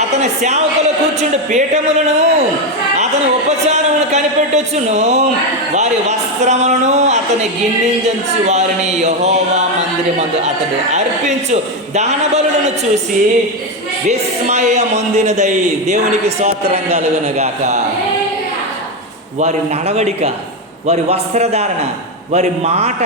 అతని సేవకులు కూర్చుండి పీఠములను, అతని ఉపచారమును కనిపెట్టుచును, వారి వస్త్రములను అతని గిన్నించు వారిని యెహోవా మందిరమందు అతడు అర్పించు దహన బలులను చూసి విస్మయమొందినదై. దేవునికి స్తోత్రం కలుగునుగాక. వారి నడవడిక, వారి వస్త్రధారణ, వారి మాట,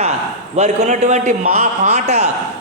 వారికి ఉన్నటువంటి పాట,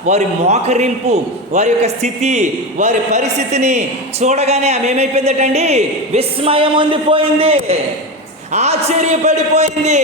వారి మోకరింపు, వారి యొక్క స్థితి, వారి పరిస్థితిని చూడగానే ఆమె ఏమైపోయిందటండి? విస్మయం ఉండిపోయింది, ఆశ్చర్యపడిపోయింది.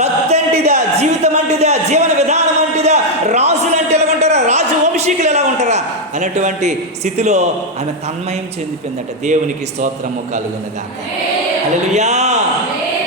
భక్తి అంటిదా, జీవితం అంటిదా, జీవన విధానం అంటిదా, రాజులు అంటే ఎలా ఉంటారా, రాజు వంశీకులు ఎలా ఉంటారా అనేటువంటి స్థితిలో ఆమె తన్మయం చెందిపోయిందట. దేవునికి స్తోత్రము కలుగునుగాక. హల్లెలూయా.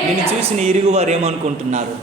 నిన్ను చూసిన ఇరుగువారు ఏమనుకుంటున్నారు?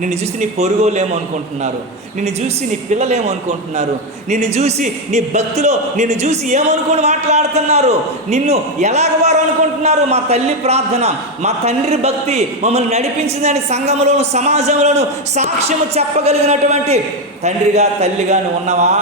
నిన్ను చూసి నీ పొరుగోళ్ళు ఏమనుకుంటున్నారు, నిన్ను చూసి నీ పిల్లలు ఏమనుకుంటున్నారు, నిన్ను చూసి నీ భక్తిలో నిన్ను చూసి ఏమనుకుని మాట్లాడుతున్నారు, నిన్ను ఎలాగ వారు అనుకుంటున్నారు. మా తల్లి ప్రార్థన, మా తండ్రి భక్తి మమ్మల్ని నడిపించిందని సంఘంలోను సమాజంలోను సాక్ష్యము చెప్పగలిగినటువంటి తండ్రిగా తల్లిగా నువ్వు ఉన్నావా?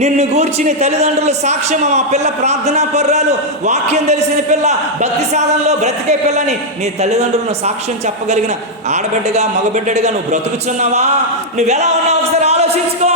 నిన్ను గూర్చి నీ తల్లిదండ్రుల సాక్ష్యం, మా పిల్ల ప్రార్థనా పర్రాలు, వాక్యం తెలిసిన పిల్ల, భక్తి సాధనలో బ్రతికే పిల్లని నీ తల్లిదండ్రులను సాక్ష్యం చెప్పగలిగిన ఆడబిడ్డగా మగబిడ్డగా నువ్వు బ్రతుకుతున్నావా? నువ్వెలా ఉన్నావు ఒకసారి ఆలోచించుకో.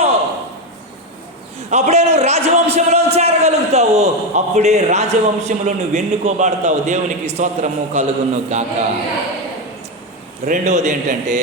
అప్పుడే నువ్వు రాజవంశంలో చేరగలుగుతావు, అప్పుడే రాజవంశంలో నువ్వు ఎన్నుకోబడతావు. దేవునికి స్తోత్రము కలుగును గాక. రెండవది ఏంటంటే,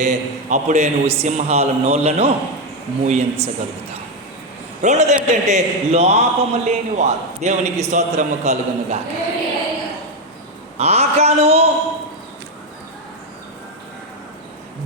అప్పుడే నువ్వు సింహాల నోళ్లను మూయించగలుగుతావు. రెండోది ఏంటంటే, లోపము లేని వారు. దేవునికి స్తోత్రము కలుగును గాక. ఆకాను,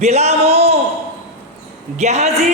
బిలాము, గెహజీ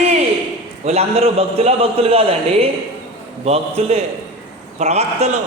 వీళ్ళందరూ భక్తులు కాదండి, భక్తులే, ప్రవక్తలు,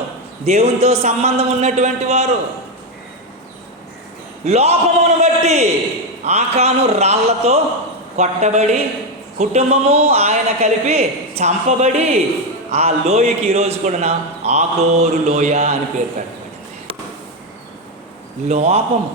దేవునితో సంబంధం ఉన్నటువంటి వారు. లోపమును బట్టి ఆకాను రాళ్లతో కొట్టబడి, కుటుంబము ఆయన కలిపి చంపబడి, ఆ లోయకి ఈరోజు కూడా ఆకోరు లోయ అని పేరు పెట్టబడింది. లోపము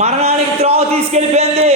మరణానికి త్రోవ తీసుకెళ్ళిపోయింది,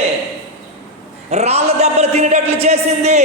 రాళ్ళ దెబ్బలు తినేటట్లు చేసింది,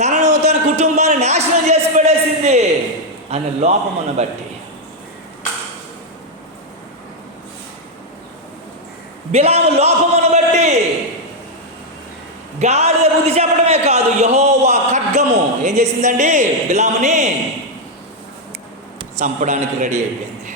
తనను తన కుటుంబాన్ని నాశనం చేసి పడేసింది అని లోపమును బట్టి. బిలాము లోపమును బట్టి గాడిద బుద్ధి చెప్పడమే కాదు, యెహోవా ఖడ్గము ఏం చేసిందండి? బిలాముని చంపడానికి రెడీ అయిపోయింది.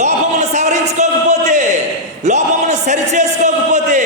లోపమును సవరించుకోకపోతే, లోపమును సరిచేసుకోకపోతే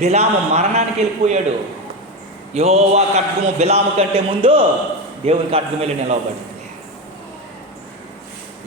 బిలాము మరణానికి వెళ్ళిపోయాడు. యెహోవా ఖడ్గము బిలాము కంటే ముందు దేవుని ఖడ్గం వెళ్ళి నిలవబడింది.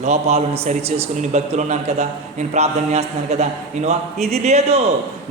లోపాలను సరిచేసుకుని నేను భక్తులు ఉన్నాను కదా, నేను ప్రార్థన చేస్తున్నాను కదా, నేను ఇది లేదు.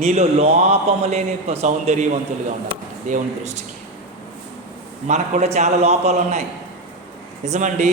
నీలో లోపము లేని సౌందర్యవంతులుగా ఉండాలి దేవుని దృష్టికి. మనకు కూడా చాలా లోపాలు ఉన్నాయి, నిజమండి.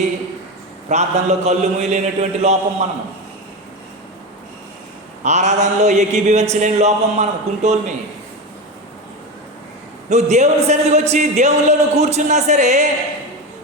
ప్రార్థనలో కళ్ళు మూయలేనటువంటి లోపం మనం, ఆరాధనలో ఏకీభవించలేని లోపం మనం, కుంటోల్మి. నువ్వు దేవుని సన్నిధికి వచ్చి దేవునిలో నువ్వు కూర్చున్నా సరే,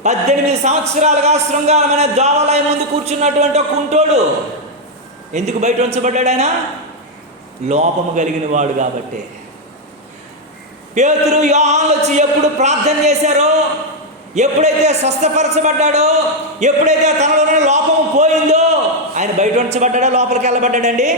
18 సంవత్సరాలుగా శృంగారమైన దేవాలయం ముందు కూర్చున్నటువంటి ఒక కుంటోడు ఎందుకు బయట ఉంచబడ్డాడు? ఆయన లోపము కలిగిన వాడు కాబట్టే. పేతురు యోహానులు వచ్చి ఎప్పుడు ప్రార్థన చేశారో, ఎప్పుడైతే స్వస్థపరచబడ్డాడో, ఎప్పుడైతే తనలోనే లోపము పోయిందో, ఆయన బయట ఉంచబడ్డాడో లోపలికి వెళ్ళబడ్డాడండి?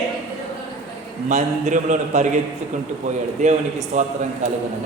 మందిరంలోని పరిగెత్తుకుంటూ పోయాడు. దేవునికి స్తోత్రం కలుగును.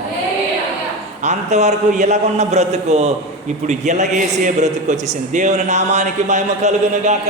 అంతవరకు ఇలాగున్న బ్రతుకు ఇప్పుడు ఇలాగేసే బ్రతుకు వచ్చేసింది. దేవుని నామానికి మహిమ కలుగును గాక.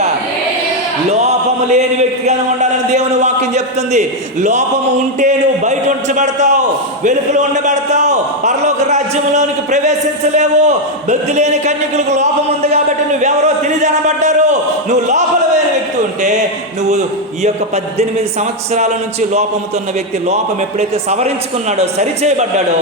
లోపము లేని వ్యక్తిగానే ఉండాలని దేవుని వాక్యం చెప్తుంది. లోపము ఉంటే నువ్వు బయట ఉంచబడతావు, వెలుపులో ఉండబడతావు, పరలోక రాజ్యంలోనికి ప్రవేశించలేవు. బుద్ధి లేని కన్యకులకు లోపం ఉంది కాబట్టి నువ్వెవరో తెలియదనబడ్డారు. నువ్వు లోపల లేని వ్యక్తి ఉంటే, నువ్వు ఈ యొక్క 18 సంవత్సరాల నుంచి లోపముతో ఉన్న వ్యక్తి లోపం ఎప్పుడైతే సవరించుకున్నాడో, సరిచేయబడ్డాడో,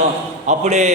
అప్పుడే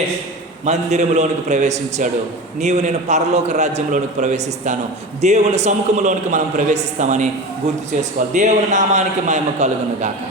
మందిరంలోనికి ప్రవేశించాడు. నీవు నేను పరలోక రాజ్యంలోనికి ప్రవేశిస్తాను, దేవుని సముఖంలోనికి మనం ప్రవేశిస్తామని గుర్తు చేసుకోవాలి. దేవుని నామానికి మహిమ కలుగును గాక.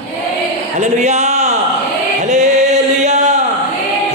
హల్లెలూయా, హల్లెలూయా,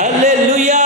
హల్లెలూయా.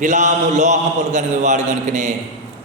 బిలాము లోహపులు కనుక వాడు కనుకనే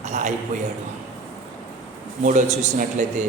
అలా అయిపోయాడు. మూడో చూసినట్లయితే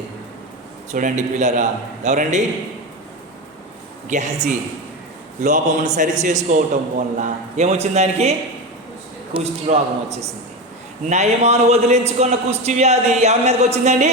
చూడండి పిల్లరా, ఎవరండి? గెహజీ లోపమును సరిచేసుకోవటం వల్ల ఏమొచ్చింది? ఆయనకి కుష్టి రోగం వచ్చేసింది. నయమాను వదిలించుకున్న కుష్టి వ్యాధి ఎవరి మీదకి వచ్చిందండి?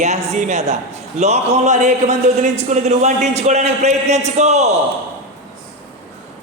గెహజీ మీద. లోకంలో అనేక మంది వదిలించుకునేది నువ్వు అంటించుకోవడానికి ప్రయత్నించుకో.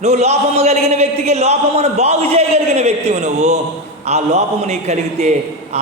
నువ్వు లోపము కలిగిన వ్యక్తికి లోపమును బాగు చేయగలిగిన వ్యక్తివి. నువ్వు ఆ లోపము నీకు కలిగితే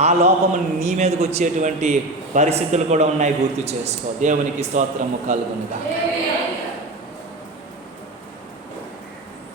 ఆ లోపము నీ మీదకి వచ్చేటువంటి పరిస్థితులు కూడా ఉన్నాయి, గుర్తు చేసుకో. దేవునికి స్తోత్రము కలుగునుగా.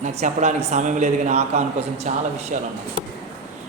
నాకు చెప్పడానికి సమయం లేదు, కానీ ఆకాను కోసం చాలా విషయాలు ఉన్నాయి.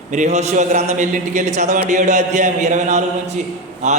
మీరు యెహోషువ గ్రంథం ఎల్లింటికి వెళ్ళి చదవండి. 7వ అధ్యాయం 24 నుంచి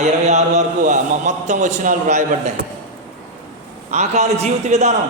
26 వరకు మొత్తం వచనాలు రాయబడ్డాయి. ఆకాను జీవిత విధానం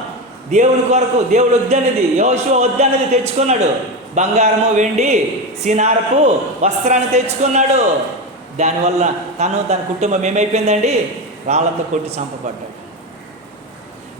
దేవుని కొరకు, దేవుడు వద్దనేది, యెహోషువ వద్దనేది తెచ్చుకున్నాడు. బంగారము, వెండి, సినారపు వస్త్రాన్ని తెచ్చుకున్నాడు. దానివల్ల తన కుటుంబం ఏమైపోయిందండి? రాళ్లతో కొట్టి చంపబడ్డాడు.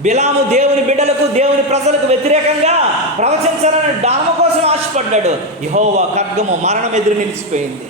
బిలాము దేవుని బిడ్డలకు, దేవుని ప్రజలకు వ్యతిరేకంగా ప్రవచించాలని డామ కోసం ఆశపడ్డాడు. యెహోవా ఖడ్గము మరణం ఎదురు నిలిచిపోయింది.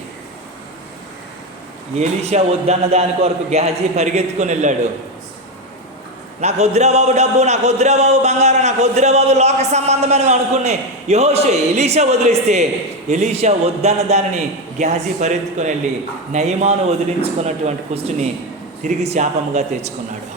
ఎలీషా వద్దన్న దాని కొరకు గెహజీ పరిగెత్తుకొని వెళ్ళాడు. నాకు వద్దురా బాబు డబ్బు, నాకు వద్దురా బాబు బంగారం, నాకు వద్దురా బాబు లోక సంబంధమని అనుకునే ఎలీషా వదిలేస్తే, ఎలీషా వద్దన్న దానిని గెహజీ పరిగెత్తుకొని వెళ్ళి నయమాను వదిలించుకున్నటువంటి కుష్టుని తిరిగి శాపముగా తెచ్చుకున్నాడు.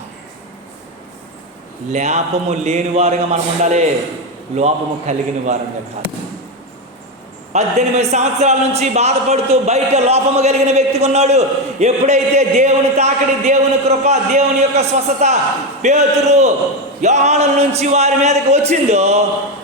లేపము లేని వారుగా మనం ఉండాలి, లోపము కలిగిన వారంగా కాదు. 18 సంవత్సరాల నుంచి బాధపడుతూ బయట లోపము కలిగిన వ్యక్తిగా ఉన్నాడు. ఎప్పుడైతే దేవుని తాకిడి, దేవుని కృప, దేవుని యొక్క స్వస్థత పేతురు, యోహానుల నుంచి వారి మీదకి వచ్చిందో,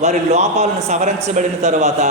వారి లోపాలను సవరించబడిన తర్వాత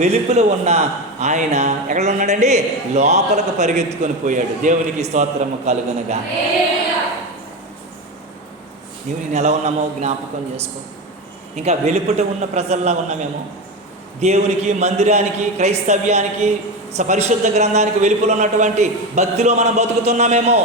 వెలుపులో ఉన్న ఆయన ఎక్కడ ఉన్నాడండి? లోపలకు పరిగెత్తుకొని పోయాడు. దేవునికి స్తోత్రము కలుగునుగా. నీవు నేను ఎలా ఉన్నామో జ్ఞాపకం చేసుకో. ఇంకా వెలుపట ఉన్న ప్రజల్లా ఉన్నామేమో. దేవునికి, మందిరానికి, క్రైస్తవ్యానికి, పరిశుద్ధ గ్రంథానికి వెలుపల ఉన్నటువంటి భక్తిలో మనం బతుకుతున్నామేమో.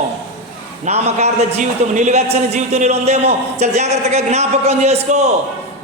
నామకార్థ జీవితం, నిలువెచ్చని జీవితం నీలో ఉందేమో. చాలా జాగ్రత్తగా జ్ఞాపకం చేసుకో.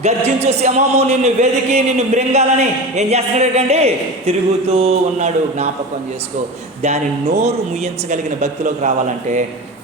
గర్జించు సింహము నిన్ను వెదికి నిన్ను మృంగాలని ఏం చేస్తున్నాడటండి? తిరుగుతూ ఉన్నాడు. జ్ఞాపకం చేసుకో. దాని నోరు ముయ్యించగలిగిన భక్తిలోకి రావాలంటే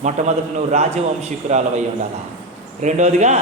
మొట్టమొదటి నువ్వు రాజవంశీకురాలవై ఉండాలా. రెండవదిగా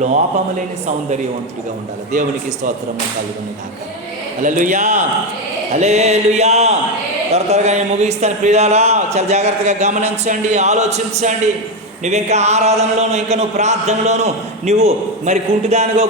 లోపము లేని సౌందర్యవంతుడిగా ఉండాలి. దేవునికి స్తోత్రము కలుగునుగాక. హల్లెలూయా, హల్లెలూయా. త్వరగా నేను ముగిస్తాను ప్రియులారా. చాలా జాగ్రత్తగా గమనించండి, ఆలోచించండి. నువ్వు ఇంకా ఆరాధనలోను, ఇంకా నువ్వు ప్రార్థనలోను నువ్వు మరి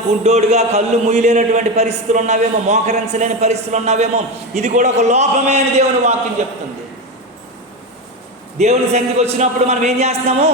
కుంటోడుగా కళ్ళు ముయ్యలేనటువంటి పరిస్థితులు ఉన్నావేమో, మోకరించలేని పరిస్థితులు ఉన్నావేమో. ఇది కూడా ఒక లోపమే అని దేవుని వాక్యం చెప్తుంది. దేవుని సన్నిధికి వచ్చినప్పుడు మనం ఏం చేస్తున్నాము?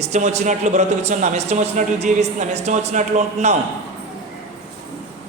ఇష్టం వచ్చినట్లు బ్రతుకుతున్నాం, ఇష్టం వచ్చినట్లు జీవిస్తున్నాం, ఇష్టం వచ్చినట్లు ఉంటున్నాం,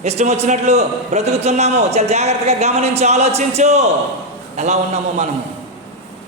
ఇష్టం వచ్చినట్లు బ్రతుకుతున్నాము. చాలా జాగ్రత్తగా గమనించు, ఆలోచించు. ఎలా ఉన్నామో మనము?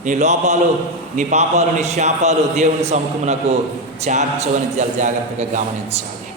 నీ లోపాలు, నీ పాపాలు, నీ శాపాలు దేవుని సముఖమునకు చేర్చవని చాలా జాగ్రత్తగా గమనించాలి.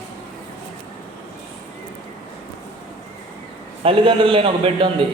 తల్లిదండ్రులు లేని ఒక బిడ్డ ఉంది.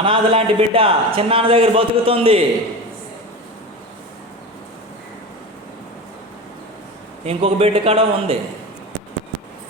అనాథ లాంటి బిడ్డ చిన్నాన్న దగ్గర బతుకుతుంది. ఇంకొక బిడ్డ కాడ ఉంది,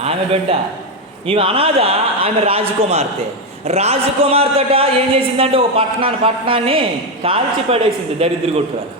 ఆమె బిడ్డ. ఈమె అనాథ, ఆమె రాజకుమార్తె. రాజకుమార్తెట ఏం చేసిందంటే ఒక పట్టణాన్ని కాల్చి పడేసింది దరిద్ర కొట్టురాలు.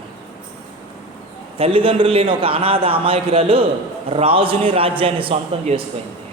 తల్లిదండ్రులు లేని ఒక అనాథ అమాయకురాలు రాజుని, రాజ్యాన్ని సొంతం చేసుకుంది.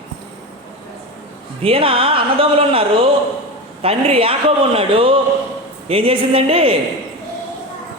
దీన అన్నదమ్ములు ఉన్నారు, తండ్రి యాకోబు ఉన్నాడు. ఏం చేసిందండి?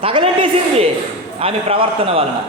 తగలెట్టేసింది. ఆమె ప్రవర్తన వలన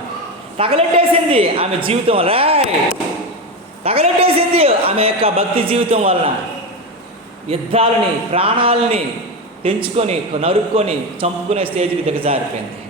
తగలెట్టేసింది. ఆమె జీవితం తగలెట్టేసింది. ఆమె యొక్క భక్తి జీవితం వలన యుద్ధాలని, ప్రాణాలని తెంచుకొని, నరుక్కొని చంపుకునే స్టేజ్కి దిగజారిపోయింది.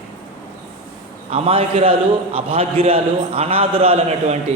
అమాయకురాలు, అభాగ్యురాలు, అనాథురాలు అన్నటువంటి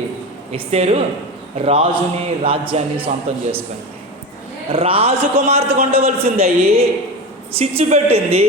ఎస్తేరు రాజుని, రాజ్యాన్ని సొంతం చేసుకుంది. రాజకుమార్తె ఉండవలసింది అయ్యి చిచ్చు పెట్టింది,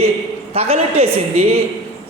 తగలెట్టేసింది,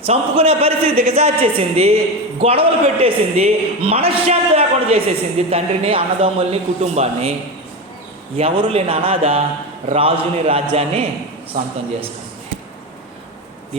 చంపుకునే పరిస్థితి దిగజార్చేసింది, గొడవలు పెట్టేసింది, మనశ్శాంతి లేకుండా చేసేసింది తండ్రిని, అన్నదమ్ముల్ని, కుటుంబాన్ని. ఎవరు లేని అనాథ రాజుని, రాజ్యాన్ని సొంతం చేసుకుంది.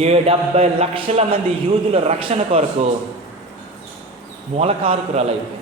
70 లక్షల మంది యూదుల రక్షణ కొరకు మూలకారకురాలైపోయింది.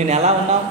నేను ఎలా ఉన్నావు?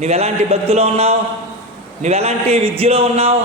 నువ్వెలాంటి భక్తిలో ఉన్నావు? నువ్వెలాంటి విద్యలో ఉన్నావు?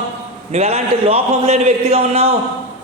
నువ్వెలాంటి లోపం లేని వ్యక్తిగా ఉన్నావు?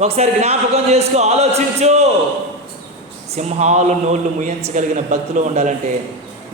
ఒకసారి జ్ఞాపకం చేసుకో, ఆలోచించు. సింహాలు నోళ్ళు ముయ్యించగలిగిన భక్తిలో ఉండాలంటే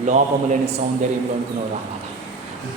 లోపము లేని సౌందర్యంలోనికి నువ్వు రావాలా,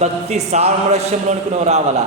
భక్తి సామరస్యంలోనికి నువ్వు రావాలా,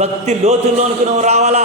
భక్తి లోతుల్లోనికి నువ్వు రావాలా.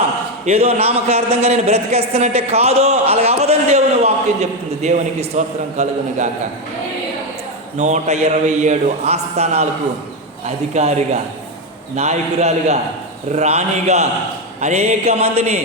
ఏదో నామకార్థంగా నేను బ్రతికేస్తానంటే కాదో, అలాగ అవదని దేవుని వాక్యం చెప్తుంది. దేవునికి స్తోత్రం కలుగును గాక. 127 ఆస్థానాలకు అధికారిగా, నాయకురాలుగా, రాణిగా, అనేక మందిని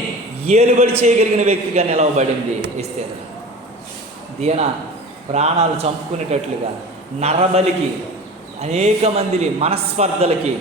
ఏలుబడి చేయగలిగిన వ్యక్తిగా నిలవబడింది ఎస్తేరు. దీన ప్రాణాలు చంపుకునేటట్లుగా నరబలికి, అనేక మందిని మనస్పర్ధలకి,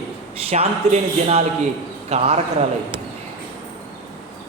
శాంతి లేని దినాలకి కారకరాలైపోయింది.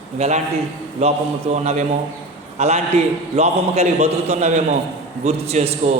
నువ్వు ఎలాంటి లోపముతో ఉన్నావేమో, అలాంటి లోపము కలిగి బతుకుతున్నావేమో గుర్తు చేసుకో.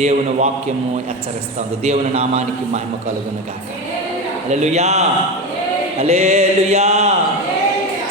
దేవుని వాక్యము హెచ్చరిస్తుంది. దేవుని నామానికి మహిమ కలుగును గాక. హల్లెలూయా. హల్లెలూయా.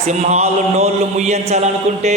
సింహాలు నోళ్ళు ముయ్యించాలనుకుంటే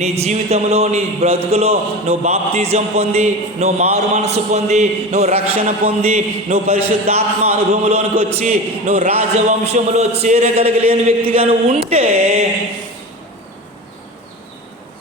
నీ జీవితంలో, నీ బ్రతుకులో నువ్వు బాప్తిజం పొంది, నువ్వు మారు మనసు పొంది, నువ్వు రక్షణ పొంది, నువ్వు పరిశుద్ధాత్మ అనుభవంలోనికి వచ్చి నువ్వు రాజవంశంలో చేరగలిగలేని వ్యక్తిగా నువ్వు ఉంటే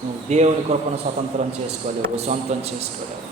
నువ్వు దేవుని కృపను స్వతంత్రం చేసుకోలేవు, సొంతం చేసుకోలేవు.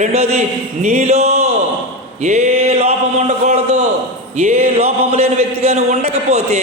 రెండోది, నీలో ఏ లోపం ఉండకూడదు. ఏ లోపం లేని వ్యక్తిగా నువ్వు ఉండకపోతే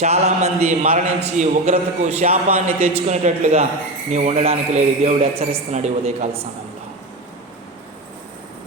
చాలామంది మరణించి ఉగ్రతకు శాపాన్ని తెచ్చుకునేటట్లుగా నీవు ఉండడానికి లేదు. దేవుడు హెచ్చరిస్తున్నాడు ఈ ఉదయకాల సమయంలో.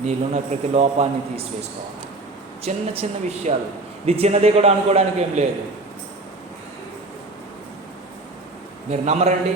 నీలోన్న ప్రతి లోపాన్ని తీసివేసుకోవాలి. చిన్న చిన్న విషయాలు, ఇది చిన్నదే కూడా అనుకోవడానికి ఏం లేదు. మీరు నమ్మరండి,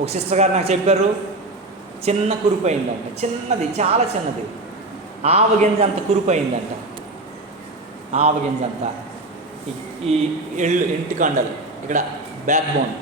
ఒక సిస్టర్ గారు నాకు చెప్పారు, చిన్న కురుపు అయిందంట. చిన్నది, చాలా చిన్నది, ఆవగింజ అంత కురుపు అయిందంట. ఆవగింజ అంత ఈ ఇంటికండలు ఇక్కడ బ్యాక్ బోన్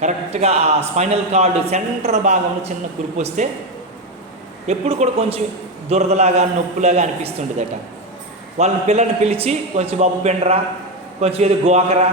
కరెక్ట్గా ఆ స్పైనల్ కార్డు సెంటర్ భాగంలో చిన్న కురుపు వస్తే ఎప్పుడు కూడా కొంచెం దురదలాగా నొప్పులాగా అనిపిస్తుంటుందట. వాళ్ళని పిల్లల్ని పిలిచి కొంచెం బాబు పిండరా, కొంచెం ఏదో గోకరా,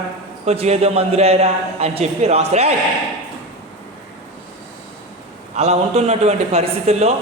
కొంచెం ఏదో మందురాయరా అని చెప్పి రాస్తారా. అలా ఉంటున్నటువంటి పరిస్థితుల్లో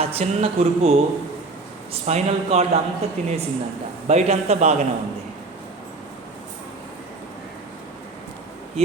ఆ చిన్న కురుపు స్పైనల్ కార్డ్ అంతా తినేసిందంట. బయటంతా బాగానే ఉంది.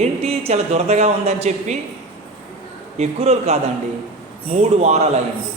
ఏంటి చాలా దురదగా ఉందని చెప్పి ఎక్కువ రోజులు కాదండి, 3 వారాలు అయింది.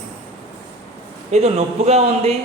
ఏదో నొప్పుగా ఉంది,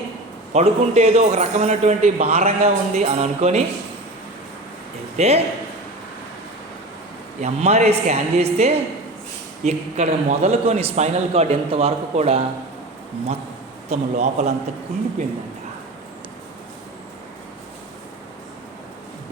పడుకుంటే ఏదో ఒక రకమైనటువంటి భారంగా ఉంది అని అనుకొని వెళ్తే ఎంఆర్ఐ స్కాన్ చేస్తే ఇక్కడ మొదలుకొని స్పైనల్ కార్డ్ ఎంతవరకు కూడా మొత్తం లోపలంతా కుళ్ళిపోయిందంట.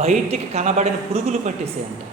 బయటికి కనబడిన పురుగులు పట్టేసాయంట.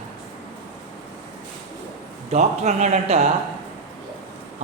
డాక్టర్ అన్నాడంట,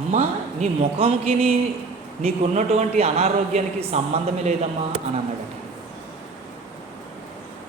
అమ్మా నీ ముఖంకి నీకున్నటువంటి అనారోగ్యానికి సంబంధమే లేదమ్మా అని అన్నాడట.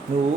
నువ్వు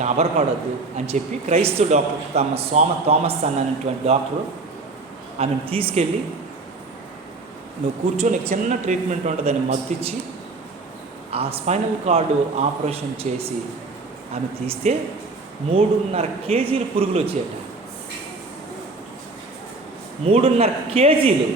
గాబరపడద్దు అని చెప్పి క్రైస్తవ డాక్టర్ థామస్ అన్నటువంటి డాక్టరు ఆమెను తీసుకెళ్ళి, నువ్వు కూర్చో, నీకు చిన్న ట్రీట్మెంట్ ఉంటుందని మత్తిచ్చి ఆ స్పైనల్ కార్డు ఆపరేషన్ చేసి ఆమె తీస్తే 3.5 కేజీల పురుగులు వచ్చాయట. 3.5 కేజీలు.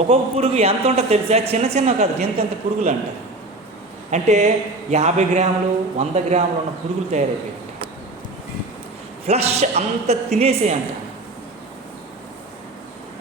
ఒక్కొక్క పురుగు ఎంత ఉంటుందో తెలుసా? చిన్న చిన్న కాదు, ఎంతెంత పురుగులు అంట. అంటే 50 గ్రాములు 100 గ్రాములు ఉన్న పురుగులు తయారైపోయాయి. ఫ్లష్ అంత తినేసేయంట.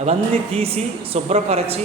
అవన్నీ తీసి శుభ్రపరచి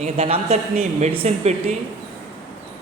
ఇంక దాని అంతటిని మెడిసిన్ పెట్టి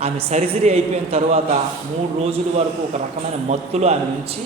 ఆమె సర్జరీ అయిపోయిన తర్వాత 3 రోజుల వరకు ఒక రకమైన మత్తులో ఆమె నుంచి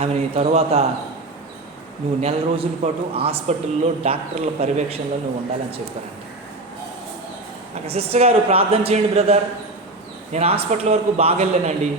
ఆమెని తర్వాత నువ్వు 1 నెల రోజుల పాటు హాస్పిటల్లో డాక్టర్ల పర్యవేక్షణలో నువ్వు ఉండాలని చెప్పారంట. నాకు సిస్టర్ గారు ప్రార్థన చేయండి బ్రదర్, నేను హాస్పిటల్ వరకు బాగా వెళ్ళానండి,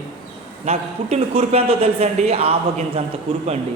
నాకు పుట్టిన కురుపు ఎంతో తెలుసండి, ఆవగింజంత కురుపు అండి.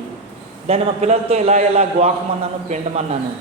దాన్ని మా పిల్లలతో ఇలా గోకమన్నాను, పిండమన్నాను,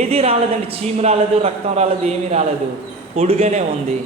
ఏదీ రాలేదండి. చీము రాలేదు, రక్తం రాలేదు, ఏమీ రాలేదు, పొడుగానే ఉంది.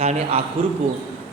కానీ ఆ కురుపు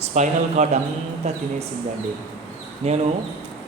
స్పైనల్ కార్డ్ అంతా తినేసిందండి. నేను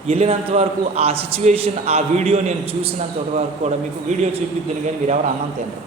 వెళ్ళినంత వరకు ఆ సిచ్యువేషన్, ఆ వీడియో నేను చూసినంత వరకు కూడా మీకు వీడియో చూపిద్దాను, కానీ మీరు ఎవరు అన్నం తినరు.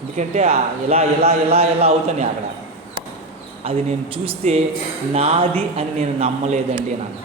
ఎందుకంటే ఇలా అవుతాను అక్కడ. అది నేను చూస్తే నాది అని నేను నమ్మలేదండి అని అన్నాను.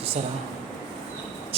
చూసారా,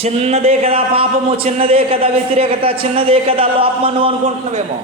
చిన్నదే కదా పాపము, చిన్నదే కదా వ్యతిరేకత, చిన్నదే కదా లోపం నువ్వు అనుకుంటున్నావేమో,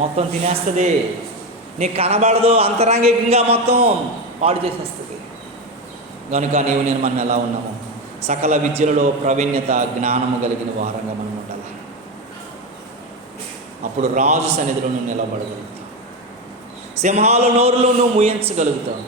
మొత్తం తినేస్తుంది. నీకు కనబడదు, అంతరంగికంగా మొత్తం పాడు చేసేస్తుంది. కనుక నేను మనం ఎలా ఉన్నాము? సకల విద్యలలో ప్రావీణ్యత, జ్ఞానము కలిగిన వారంగా మనం ఉండాలి. అప్పుడు రాజు సన్నిధిలో నువ్వు నిలబడగలుగుతావు. సింహాల నోరులు నువ్వు ముయించగలుగుతావు.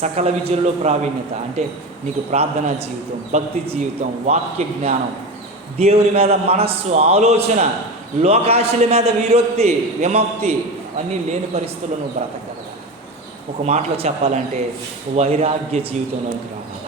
సకల విద్యలలో ప్రావీణ్యత అంటే నీకు ప్రార్థనా జీవితం, భక్తి జీవితం, వాక్య జ్ఞానం, దేవుని మీద మనస్సు, ఆలోచన, లోకాశల మీద విరక్తి, విముక్తి అన్నీ లేని పరిస్థితుల్లో నువ్వు బ్రతకగలగాలి. ఒక మాటలో చెప్పాలంటే వైరాగ్య జీవితంలోకి రావాలి.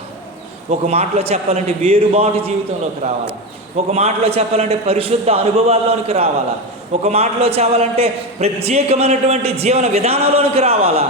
ఒక మాటలో చెప్పాలంటే వేరుబాటు జీవితంలోకి రావాలి. ఒక మాటలో చెప్పాలంటే పరిశుద్ధ అనుభవాల్లోనికి రావాలా. ఒక మాటలో చెప్పాలంటే ప్రత్యేకమైనటువంటి జీవన విధానంలోనికి రావాలా.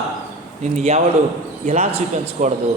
నిన్ను ఎవడు ఎలా చూపించకూడదు,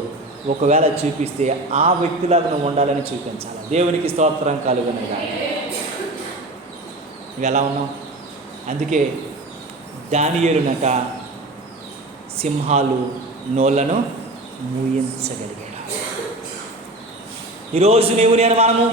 ఒకవేళ చూపిస్తే ఆ వ్యక్తిలాగా నువ్వు ఉండాలని చూపించాలి. దేవునికి స్తోత్రం కలుగునుగా. నువ్వు ఎలా ఉన్నావు? అందుకే దానియేలునట సింహాలు నోళ్లను మూయించగలిగాడు. ఈరోజు మనము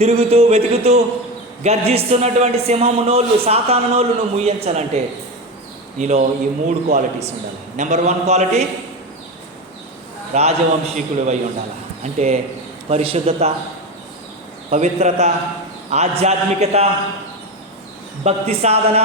తిరుగుతూ వెతుకుతూ గర్జిస్తున్నటువంటి సింహము నోళ్ళు, సాతాను నోళ్ళు నువ్వు మూయించాలంటే నీలో ఈ 3 క్వాలిటీస్ ఉండాలి. నెంబర్ 1 క్వాలిటీ, రాజవంశీకులు అయి ఉండాలి. అంటే పరిశుద్ధత, పవిత్రత, ఆధ్యాత్మికత, భక్తి సాధన,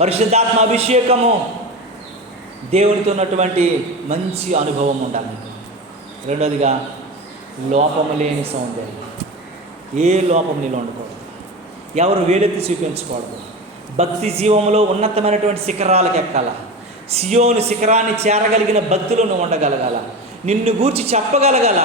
పరిశుద్ధాత్మ అభిషేకము, దేవునితో ఉన్నటువంటి మంచి అనుభవం ఉండాలి. రెండోదిగా లోపము లేని సౌందర్యం. ఏ లోపం నీలో ఉండకూడదు, ఎవరు వేలెత్తి చూపించకూడదు. భక్తి జీవంలో ఉన్నతమైనటువంటి శిఖరాలకు ఎక్కాల. సియోను శిఖరాన్ని చేరగలిగిన భక్తులు నువ్వు ఉండగలగాల. నిన్ను గూర్చి చెప్పగలగాల.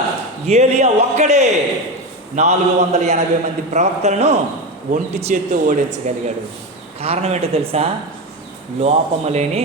ఏలియా ఒక్కడే 480 మంది ప్రవక్తలను ఒంటి చేత్తో ఓడించగలిగాడు. కారణం ఏంటో తెలుసా? లోపము లేని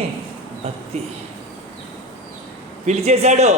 భక్తి. పిలిచేశాడు,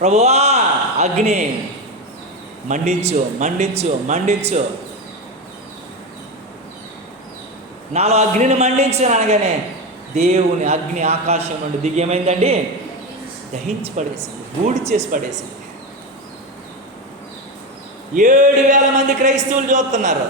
ప్రభువా అగ్ని మండించు మండించు మండించు, నాలో అగ్నిని మండించు అనగానే దేవుని అగ్ని ఆకాశం నుండి దిగి ఏమైందండి? దహించి పడేసింది, బూడి చేసి పడేసింది. 7,000 మంది క్రైస్తవులు చూస్తున్నారు,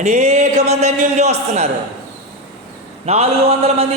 అనేక మంది అన్యులు చూస్తున్నారు. 400 మంది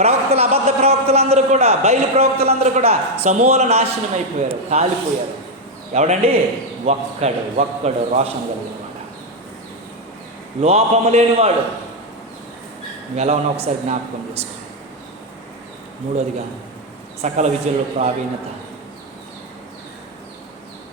ప్రవక్తలు, అబద్ధ ప్రవక్తలందరూ కూడా, బయలు ప్రవక్తలందరూ కూడా సమూల నాశనం అయిపోయారు, కాలిపోయారు. ఎవడండి? ఒక్కడు రోషం కలిగినవాడు, లోపము లేనివాడు. నువ్వు ఎలా ఉన్నావు ఒకసారి జ్ఞాపకం చేసుకో. మూడోదిగా సకల విద్యలో ప్రావీణ్యత.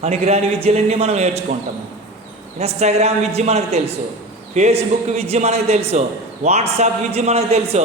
పనికిరాని విద్యలన్నీ మనం నేర్చుకుంటాము. ఇన్స్టాగ్రామ్ విద్య మనకు తెలుసు, ఫేస్బుక్ విద్య మనకు తెలుసు, వాట్సాప్ విద్య మనకు తెలుసు,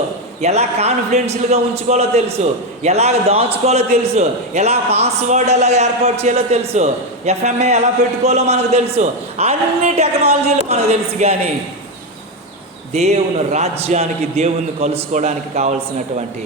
ఎలా కాన్ఫిడెన్షియల్గా ఉంచుకోవాలో తెలుసు, ఎలాగ దాచుకోవాలో తెలుసు, ఎలా పాస్వర్డ్ ఎలా ఏర్పాటు చేయాలో తెలుసు, ఎఫ్ఎంఏ ఎలా పెట్టుకోవాలో మనకు తెలుసు. అన్ని టెక్నాలజీలు మనకు తెలుసు. కానీ దేవుని రాజ్యానికి, దేవుణ్ణి కలుసుకోవడానికి కావలసినటువంటి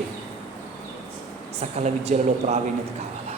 సకల విద్యలలో ప్రావీణ్యత కావాలా?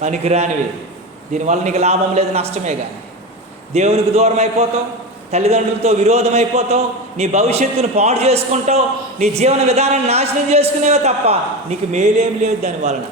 పనికిరానివి, దీనివల్ల నీకు లాభం లేదు, నష్టమే. కానీ దేవునికి దూరం అయిపోతావు, తల్లిదండ్రులతో విరోధం అయిపోతావు, నీ భవిష్యత్తును పాడు చేసుకుంటావు, నీ జీవన విధానాన్ని నాశనం చేసుకునేవే తప్ప నీకు మేలేం లేదు దాని వలన.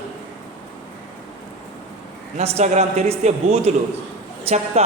ఇన్స్టాగ్రామ్ తెరిస్తే బూతులు, చెత్త,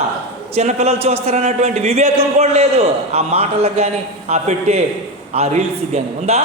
చిన్నపిల్లలు చూస్తారన్నటువంటి వివేకం కూడా లేదు ఆ మాటలకు కానీ, ఆ పెట్టే ఆ రీల్స్ కానీ ఉందా?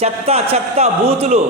చెత్త బూతులు,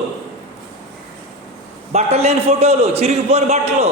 బట్టలు లేని ఫోటోలు, చిరిగిపోని బట్టలు.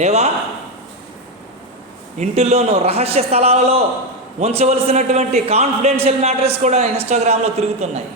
లేవా? ఇంటిల్లోనూ రహస్య స్థలాలలో ఉంచవలసినటువంటి కాన్ఫిడెన్షియల్ మ్యాటర్స్ కూడా ఇన్స్టాగ్రామ్లో తిరుగుతున్నాయి.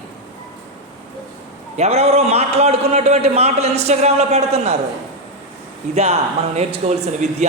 ఎవరెవరో మాట్లాడుకున్నటువంటి మాటలు ఇన్స్టాగ్రామ్లో పెడుతున్నారు. ఇదా మనం నేర్చుకోవాల్సిన విద్య?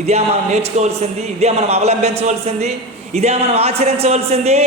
ఇదే మనం నేర్చుకోవాల్సింది? ఇదే మనం అవలంబించవలసింది? ఇదే మనం ఆచరించవలసింది?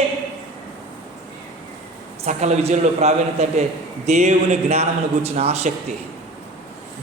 సకల విద్యలో ప్రావీణ్యత అంటే దేవుని జ్ఞానమును గూర్చిన ఆసక్తి,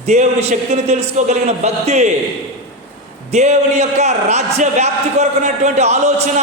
దేవుని శక్తిని తెలుసుకోగలిగిన భక్తి, దేవుని యొక్క రాజ్య వ్యాప్తి కొరకున్నటువంటి ఆలోచన,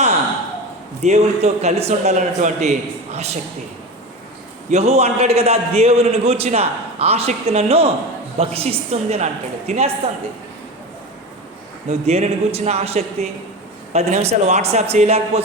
దేవునితో కలిసి ఉండాలన్నటువంటి ఆసక్తి. యెహోవా అంటాడు కదా, దేవుని గూర్చిన ఆసక్తి నన్ను భక్షిస్తుంది అని అంటాడు, తినేస్తుంది. నువ్వు దేనిని గూర్చిన ఆసక్తి? 10 నిమిషాలు వాట్సాప్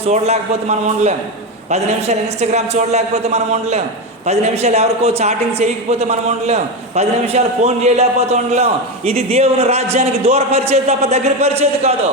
చూడలేకపోతే మనం ఉండలేం. 10 నిమిషాలు ఇన్స్టాగ్రామ్ చూడలేకపోతే మనం ఉండలేం. 10 నిమిషాలు ఎవరికో చాటింగ్ చేయకపోతే మనం ఉండలేం. 10 నిమిషాలు ఫోన్ చేయలేకపోతే ఉండలేం. ఇది దేవుని రాజ్యానికి దూరపరిచేది తప్ప దగ్గర పరిచేది కాదు.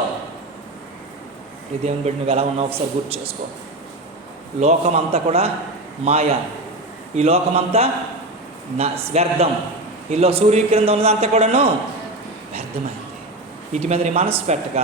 ఈ దేవుని బట్టి నువ్వు ఎలా ఉన్నావు ఒకసారి గుర్తు చేసుకో. లోకమంతా కూడా మాయ, ఈ లోకమంతా వ్యర్థం, ఇల్లో సూర్య క్రింద ఉన్నదంతా కూడాను వ్యర్థమైంది. వీటి మీద నీ మనసు పెట్టక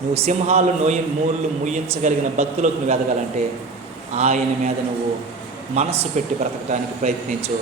నువ్వు సింహాలు మూళ్ళు ముయ్యించగలిగిన భక్తులకు నువ్వు ఎదగాలంటే ఆయన మీద నువ్వు మనస్సు పెట్టి బ్రతకడానికి ప్రయత్నించు.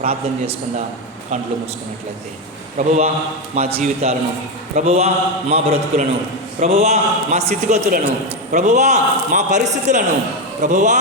ప్రార్థన చేసుకుందాం కండ్లు మూసుకున్నట్లయితే. ప్రభువా మా జీవితాలను, ప్రభువా మా బ్రతుకులను, ప్రభువా మా స్థితిగతులను, ప్రభువా మా పరిస్థితులను, ప్రభువా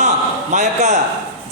మా యొక్క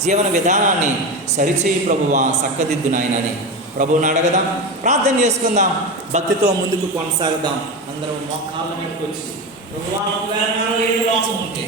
జీవన విధానాన్ని సరిచేయి ప్రభువా, చక్కదిద్దు నాయనని ప్రభువుని అడగదాం, ప్రార్థన చేసుకుందాం, భక్తితో ముందుకు కొనసాగదాం. అందరం మోకాళ్ళ మీదకి వచ్చి ప్రభువా ఒకవేళ నాలో ఏది లోపం ఉంటే,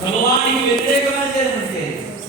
ప్రభువా నీకు వ్యతిరేకమైన చేయాలంటే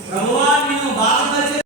ప్రభువా నిన్ను బాధపరిచే